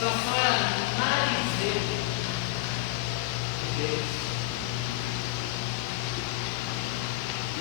Sansão era narizeiro de Deus,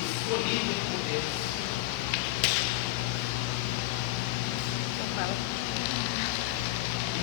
escolhido por Deus.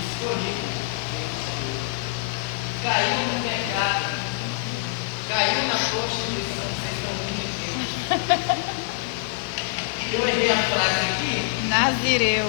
Escolhido por Deus. Caiu no pecado, caiu na prostituição. Vocês estão rindo aqui. Eu errei a frase aqui. Nazireu.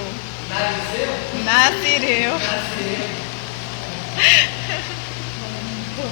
Narizeu? Nazireu. Nazireu.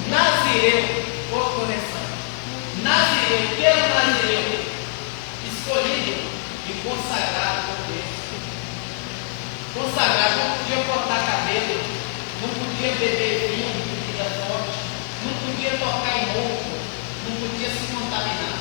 Nazireu. Boa correção. Nazireu. O que é um nazireu? Escolhido e consagrado por Deus. Consagrado. Não podia cortar cabelo. Não podia beber vinho de bebida forte. Não podia tocar em roupa. Não podia se contaminar.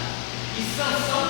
E Sansão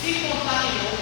se contaminou,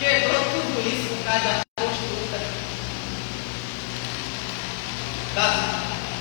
quebrou tudo isso por causa da prostituta,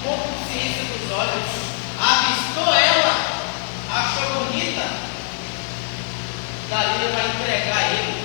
com consciência dos olhos, avistou ela, achou bonita, Dalila vai entregar ele.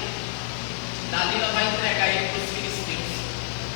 Dalila vai entregar ele para os filisteus.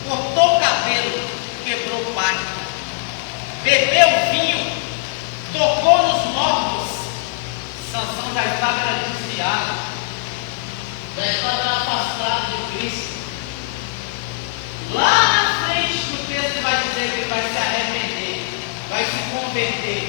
Cortou o cabelo, quebrou o pacto. Bebeu vinho, tocou nos mortos. Sansão já estava desviado, já estava afastado de Cristo. Lá na frente do texto vai dizer que ele vai se arrepender, vai se converter.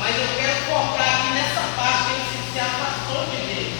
Mas eu quero focar aqui nessa parte que ele se afastou de Deus.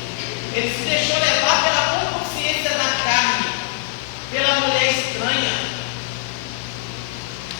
Ele se deixou levar pela concupiscência da carne, pela mulher estranha.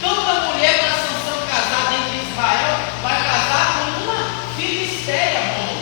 Toda mulher para Sansão casar dentro de Israel vai casar com uma filisteia, irmão.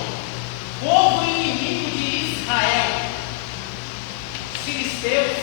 Povo inimigo de Israel. Os filisteus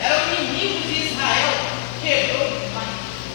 eram inimigos de Israel. Quebrou a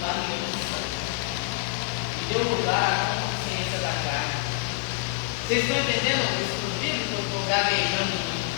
aliança e deu lugar à consciência da carne. Vocês estão entendendo o estudo bíblico? Eu estou gaguejando muito.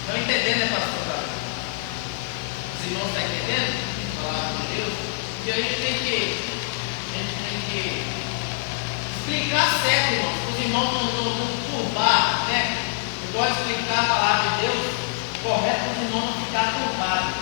Estão entendendo, né, pastor? Os irmãos estão entendendo? Palavra de Deus, e a gente tem que explicar certo, irmãos, para os irmãos não turbar, né? Eu gosto de explicar a palavra de Deus correto para os irmãos não ficar turbados.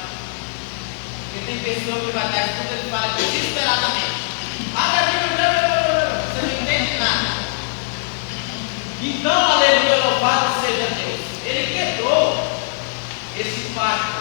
Porque tem pessoa que vai dar estudo e fala desesperadamente. Você não entende nada. Então, aleluia, louvado seja Deus. Ele quebrou esse pacto.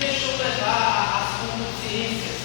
Deixou levar as consciências.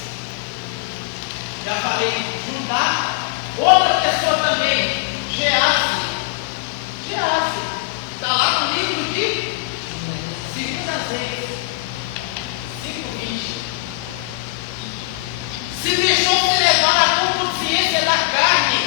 Já falei de Judá. Outra pessoa também, Gease. Está lá no livro de 2 Reis 5:20. Se deixou se levar a consciência da carne,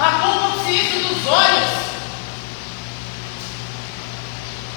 a consciência dos olhos.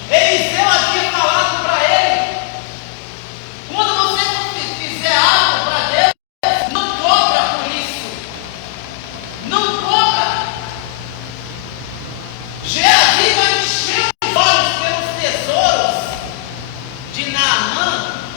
Eliseu havia falado para ele: quando você fizer algo para Deus, não cobra por isso. Não cobra. Geazi vai encher os olhos pelos tesouros de Naamã,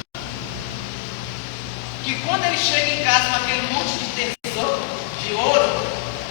que quando ele chega em casa com aquele monte de tesouro, de ouro,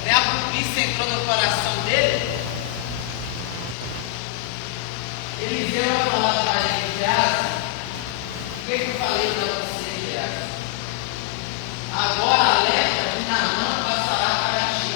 né, a cobiça entrou no coração dele. Eliseu vai falar para ele, Geazi, o que eu falei para você, Geazi? Agora a lepra de Naamã passará para ti,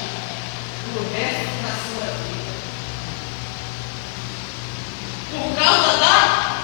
por resto da sua vida. Por causa da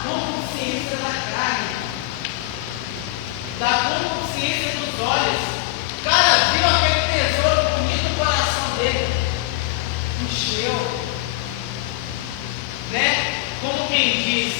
consciência da carne, da consciência dos olhos. O cara viu aquele tesouro bonito no coração dele, encheu, né? Como quem diz,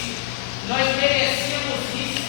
nós merecemos isso,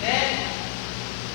né?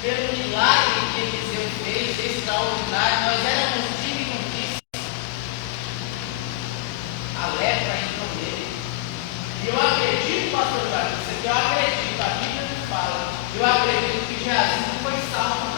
Pelo milagre que Eliseu fez, extraordinário, nós éramos dignos disso. A lepra entrou nele. E eu acredito, pastor Jardim, isso aqui eu acredito, a Bíblia nos fala, eu acredito que Geazi não foi salvo.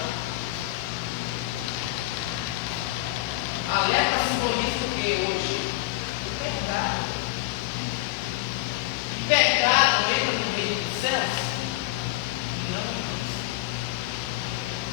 A lepra simboliza o que hoje? O pecado. Pecado entra no reino dos céus? Não.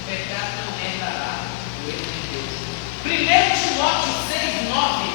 Pecado não entrará no reino de Deus. 1 Timóteo 6:9.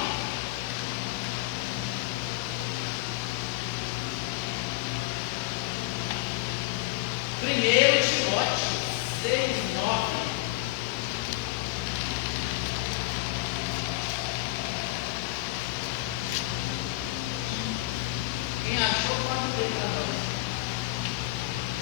Quem achou pode ver para nós. Mas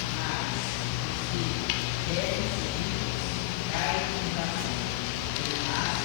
os que devem seguir caem em tentação, mas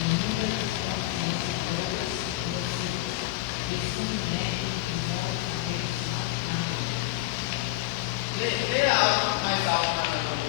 inúmeras consciências todas inocentes que submetem os olhos à perdição na mente. Lê algo mais alto para nós.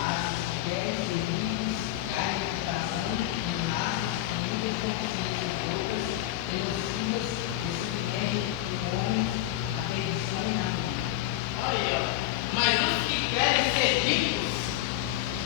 Mas os que devem seguir caem em tentação, mas inúmeras consciências todas inocentes que submetem os homens à perdição na mente. Aí, ó. Mas os que querem ser ricos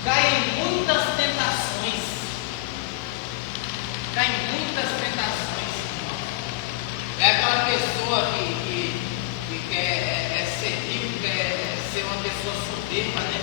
caem em muitas tentações. Caem em muitas tentações. É aquela pessoa que quer ser rico, quer ser uma pessoa soberba, né?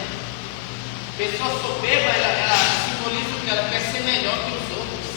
Pessoa soberba, ela simboliza o que? Ela quer ser melhor que os outros.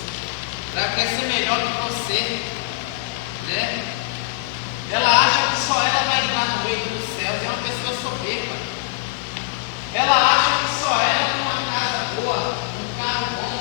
ela quer ser melhor que você, né? Ela acha que só ela vai entrar no reino dos céus, é uma pessoa soberba. Ela acha que só ela tem uma casa boa, um carro bom,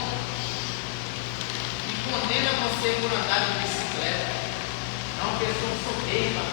e condena você por andar de bicicleta. É uma pessoa soberba,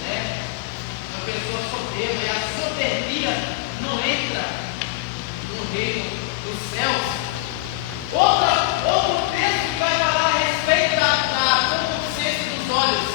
né? Uma pessoa soberba, e a soberbia não entra no reino dos céus. Outro texto que vai falar a respeito da concupiscência dos olhos.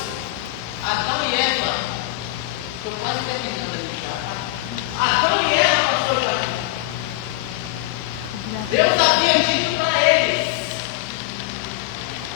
Adão e Eva. Estou quase terminando aqui já, tá? Adão e Eva, pastor Joaquim. Deus havia dito para eles.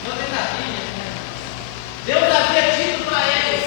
Não tem na Bíblia, né? Deus havia dito para eles: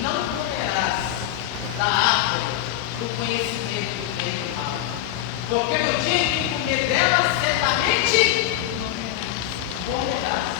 não comerás da árvore do conhecimento do bem e do mal. Porque no dia em que comer dela, certamente morrerás.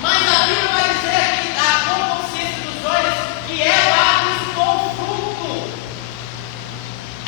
Mas a Bíblia vai dizer aqui, a consciência dos olhos, que ela arriscou o fruto.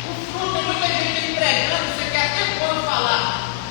O fruto, tem muita gente pregando, você quer até quando falar.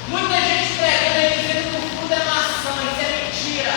Muita gente pregando e dizendo que o fruto é maçã, isso é mentira.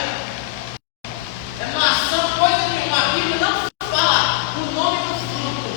É maçã, coisa nenhuma. A Bíblia não fala o nome do fruto.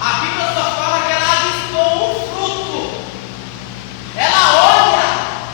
A Bíblia só fala que ela avistou o fruto. Ela olha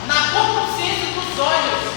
na consciência dos olhos,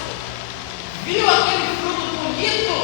viu aquele fruto bonito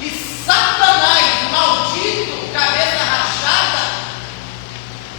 e Satanás, maldito, cabeça rachada,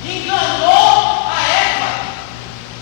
enganou a Eva.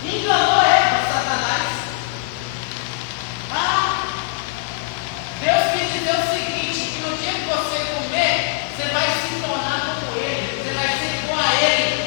Enganou a Eva, Satanás. Deus quis dizer o seguinte: que no dia que você comer, você vai se tornar como ele, você vai ser igual a ele.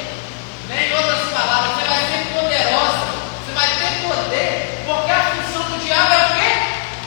Em outras palavras, você vai ser poderosa, você vai ter poder, porque a função do diabo é o quê?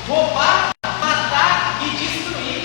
Roubar, matar e destruir.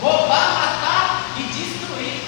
Roubar, matar e destruir.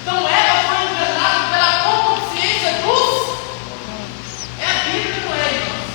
Então ela foi enganada pela consciência dos. É a Bíblia, não é, irmãos?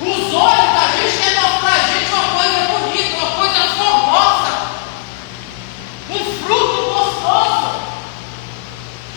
Os olhos da gente querem mostrar a gente uma coisa bonita, uma coisa formosa, um fruto gostoso.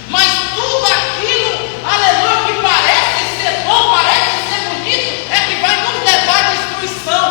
Mas tudo aquilo, aleluia, que parece ser bom, parece ser bonito, é que vai nos levar à destruição,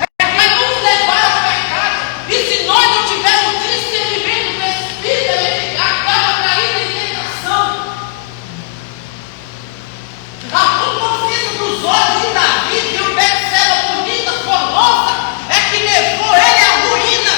é que vai nos levar ao pecado. E se nós não tivermos discernimento do Espírito, a gente acaba caindo em tentação. A consciência dos olhos de Davi, viu Betseba bonita, formosa, é que levou ele à ruína.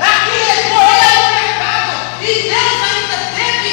Aqui levou ele ao pecado. E Deus ainda teve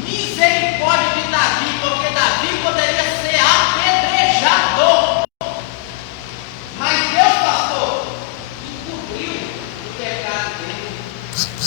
misericórdia de Davi, porque Davi poderia ser apedrejado. Mas Deus, pastor, encobriu o pecado dele.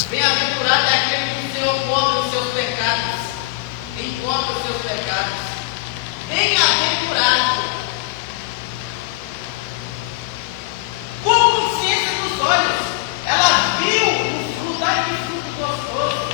Bem-aventurado é aquele que o Senhor cobre os seus pecados, encontra os seus pecados. Bem-aventurado. Com consciência dos olhos, ela viu o fruto, ai que fruto gostoso.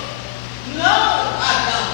Não, Adão,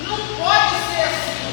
não pode ser assim.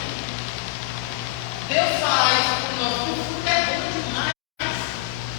Deus fala isso para nós. O fruto é bom demais.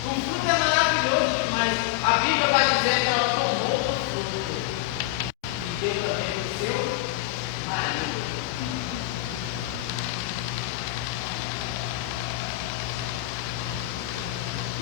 O fruto é maravilhoso demais. A Bíblia vai dizer que ela tomou o fruto e deu também o seu marido.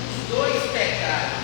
Os dois pecaram.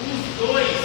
Os dois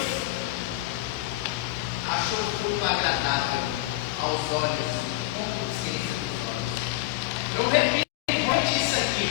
achou o fruto agradável aos olhos, com consciência dos olhos. Eu repito isso aqui.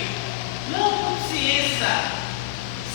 Consciência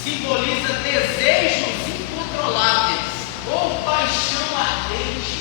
simboliza desejos incontroláveis ou paixão ardente.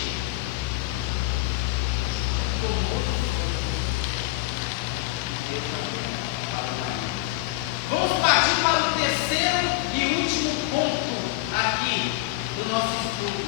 Vamos partir para o terceiro e último ponto aqui do nosso estudo: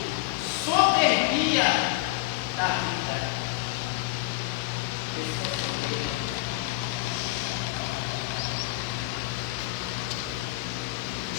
soberbia da vida. Pessoa soberba.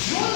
Junto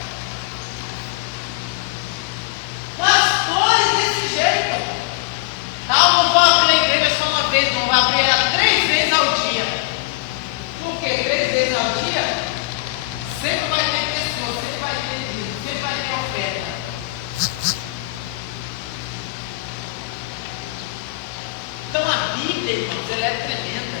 vida, irmãos, ela é tremenda.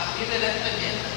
A vida ela é tremenda.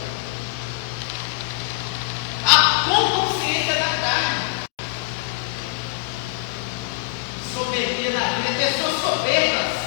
A consciência da carne. Soberania da vida. Pessoas soberbas.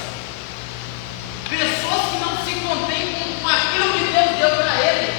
Pessoas que não se contêm com aquilo que Deus deu para ele.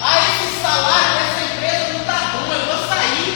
Ah, esse salário dessa empresa não está bom, eu vou sair.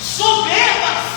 Soberbas.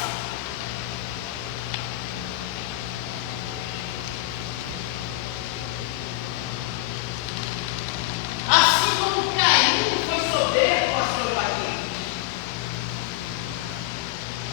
Assim como Caim foi soberbo, pastor Joaquim.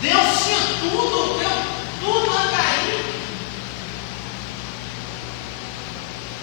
Deus tinha tudo, deu tudo a Caim.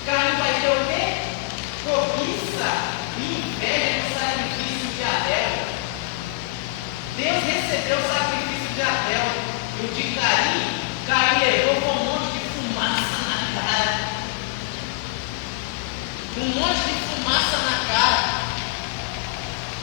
Caim vai ter o quê? Cobiça e inveja no sacrifício de Abel. Deus recebeu o sacrifício de Abel. E o de Caim levou com um monte de fumaça na cara. Um monte de fumaça na cara.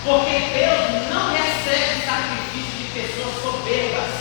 Porque Deus não recebe sacrifício de pessoas soberbas.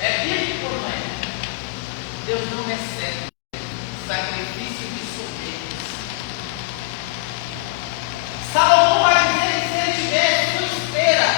É bíblico ou não é? Deus não recebe sacrifício de soberbos. Salomão vai dizer que se ele tivesse uma esteira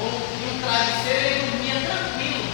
ou um travesseiro, ele dormia tranquilo,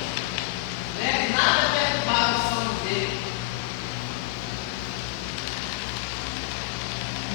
né? Nada perturbava o sono dele.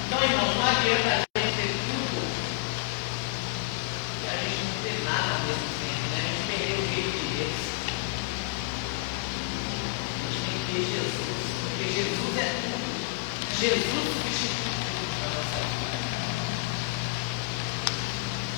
Então, irmãos, não adianta a gente ter tudo e a gente não ter nada ao mesmo tempo, né? A gente perdeu o jeito de Deus. A gente tem que ter Jesus, porque Jesus é tudo. Jesus substitui tudo para a nossa vida.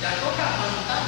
Já estou acabando, tá?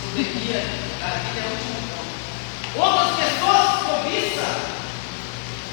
Soberania da vida é o último ponto. Outras pessoas cobiçam.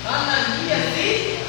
Ananias e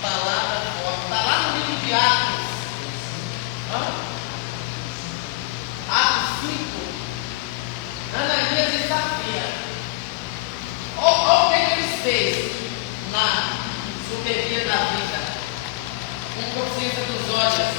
palavra forte. Está lá no livro de Atos. Atos 5. Ananias e Safira. Olha o que eles fez na soberania da vida. Com consciência dos olhos.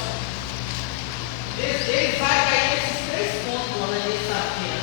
Ele vai cair nesses 3 pontos, Ananias e Safira.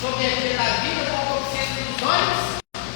Soberania da vida com consciência dos olhos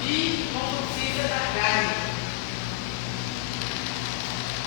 e com consciência da carne.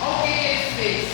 Olha o que ele fez.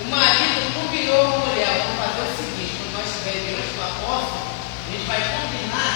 O marido combinou com a mulher: vamos fazer o seguinte, quando nós estivermos diante do apóstolo, a gente vai combinar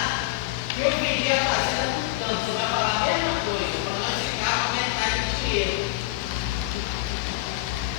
que eu vendi a fazenda por tanto. Você vai falar a mesma coisa, para nós ficar com metade do dinheiro.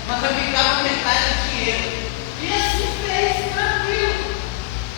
Nós vamos ficar com metade do dinheiro. E assim fez, tranquilo.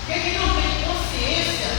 Quem não tem consciência,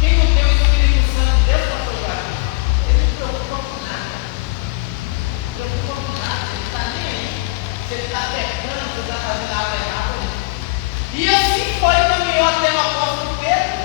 quem não tem o Espírito Santo de Deus para provar, ele não se preocupa com nada. Não se preocupa com nada, ele está nem aí. Se ele está pecando, se ele está fazendo algo errado. E assim foi, caminhou até o apóstolo Pedro.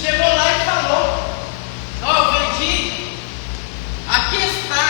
Chegou lá e falou: ó, eu vendi, aqui está,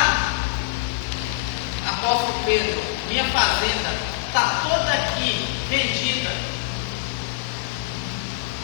apóstolo Pedro, minha fazenda está toda aqui vendida.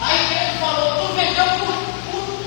Aí Pedro falou: tu vendeu por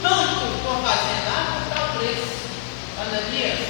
tanto tua fazenda, por tal preço. Ananias,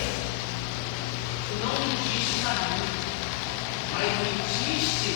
tu não mentiste a mim, mas mentiste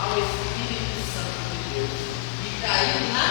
ao Espírito Santo de Deus e caiu na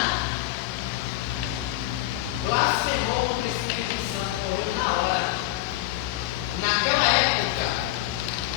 blasfemou contra o Espírito Santo, morreu na hora. Naquela época,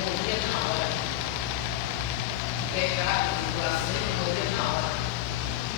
morria na hora. Pecado de blasfêmia, morria na hora.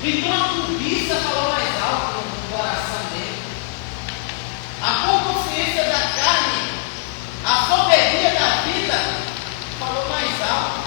Então a cobiça falou mais alto no coração dele. A consciência da carne, a soberania da vida, falou mais alto.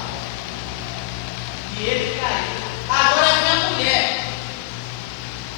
E ele caiu. Agora vem a mulher.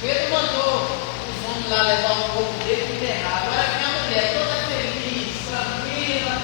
Pedro mandou lá levar um pouco dele e enterrar. Agora vem a mulher toda feliz, tranquila,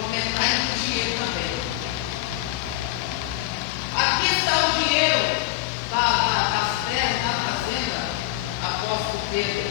com metade do dinheiro também. Aqui está o dinheiro das terras, da fazenda, apóstolo Pedro.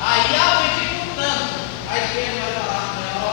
Aí vendi por tanto. Aí Pedro vai falar: ó,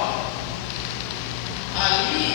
ali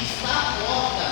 está a porta.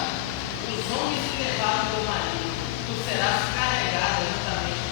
Os homens que levaram teu marido, tu serás carregado juntamente.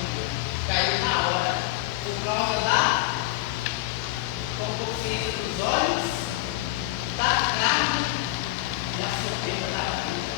Caiu na hora, por causa da consciência dos olhos, da carne e a soberba da vida.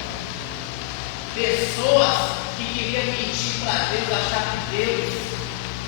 Pessoas que queriam mentir para Deus, achar que Deus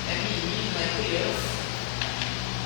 é menino, é criança,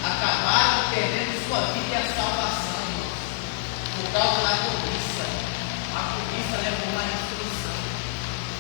acabaram perdendo sua vida e a salvação, irmãos, por causa da cobiça. A cobiça levou uma destruição.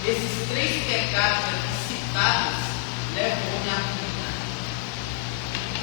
Esses 3 pecados aqui citados levou-me à ruína.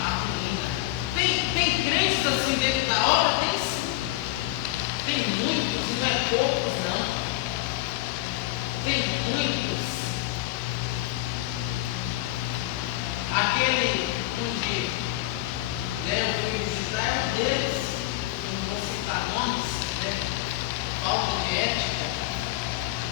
A ruína. Tem crentes assim dentro da obra? Tem sim. Tem muitos, e não é poucos não. Tem muitos. Aquele onde eu fui visitar é um deles, não vou citar nomes, né? Falta de ética.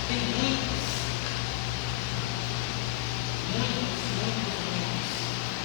Tem muitos,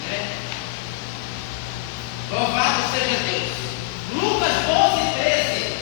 né? Louvado seja Deus. Lucas 12:13.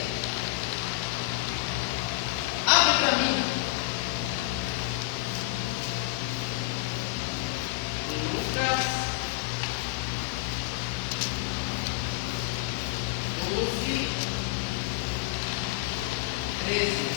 Abre para mim. Lucas 12:13.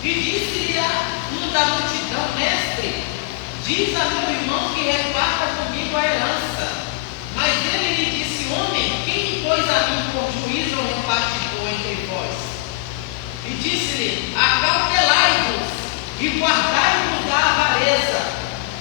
E disse-lhe um da multidão: Mestre, diz a meu irmão que reparta comigo a herança. Mas ele lhe disse: Homem, quem pôs a mim por juiz ou repartidor entre vós? E disse-lhe: Acautelai-vos e guardai-vos da avareza,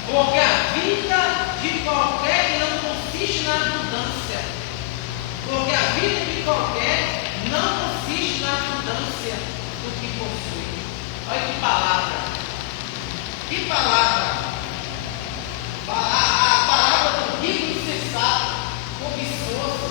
porque a vida de qualquer não consiste na abundância. Porque a vida de qualquer não consiste na abundância do que possui. Olha que palavra. Que palavra. A palavra do rico insensato, cobiçoso.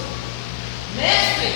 Mestre,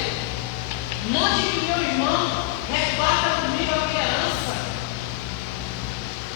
mande que meu irmão reparta comigo a minha herança.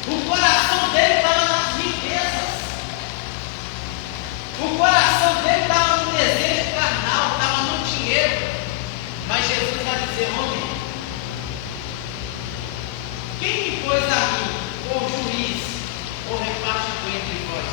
O coração dele estava nas riquezas. O coração dele estava no desejo carnal, estava no dinheiro. Mas Jesus vai dizer: homem, quem me pôs a mim por juiz ou repartidor entre vós?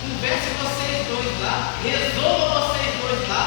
Converse vocês dois lá, resolva vocês dois lá,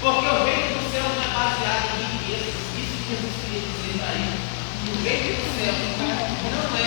porque o reino do céu não é baseado em riquezas. Isso que Jesus queria dizer aí. O reino do céu não é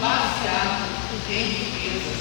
baseado em riquezas.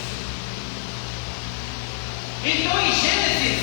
Então, em Gênesis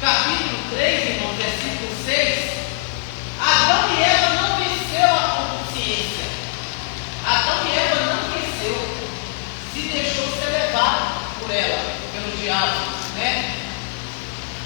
capítulo 3, irmão, versículo 6, Adão e Eva não venceu a consciência. Adão e Eva não venceu. Se deixou ser levado por ela, pelo diabo, né?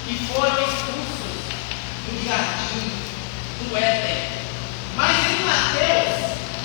E foram expulsos do jardim do Éden. Mas em Mateus,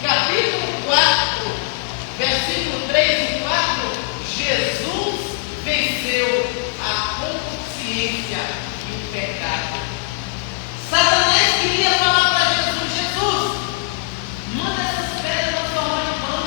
capítulo 4, versículo 3 e 4, Jesus venceu a consciência e o pecado. Satanás queria falar para Jesus: Jesus, manda essas pedras transformar em pão.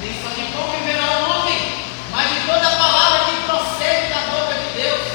Nem só de pão viverá o homem, mas de toda a palavra que procede da boca de Deus.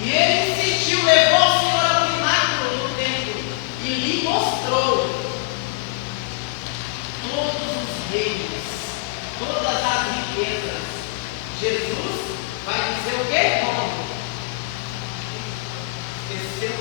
E ele insistiu, levou o Senhor ao pináculo do templo e lhe mostrou todos os reinos, todas as riquezas. Jesus vai dizer o quê, irmão? Esqueceu?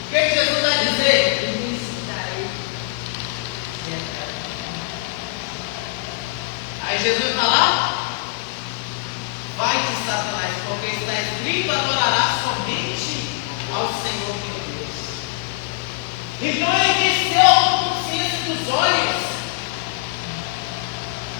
O que Jesus vai dizer? Aí Jesus vai falar: vai-te, Satanás, porque está escrito: adorarás somente ao Senhor teu Deus. Então ele venceu a consciência dos olhos.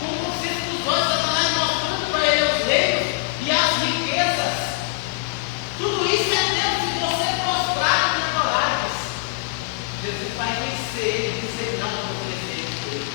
Com consciência dos olhos, Satanás mostrando para ele os reinos e as riquezas. Tudo isso é Deus, se você prostrar e adorar. Jesus vai vencer ele e dizer: não, eu vou desejo dele.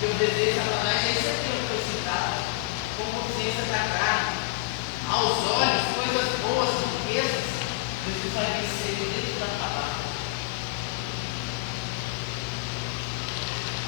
Teu desejo, Satanás, é isso aqui que foi citado, com consciência da carne, aos olhos, coisas boas, riquezas. Jesus vai vencer ele dentro da palavra.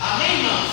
Amém, irmãos?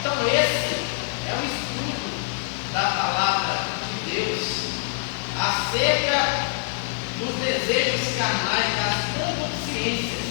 Então esse é o estudo da palavra de Deus acerca dos desejos carnais, das consciências,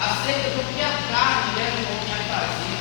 acerca do que a carne leva o homem a fazer,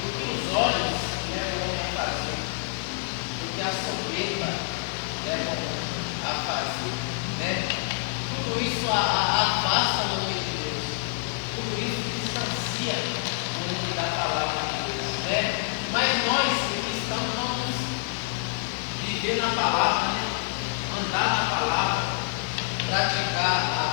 do que os olhos levam o homem a fazer, do que a soberba leva o homem a fazer, né? Tudo isso a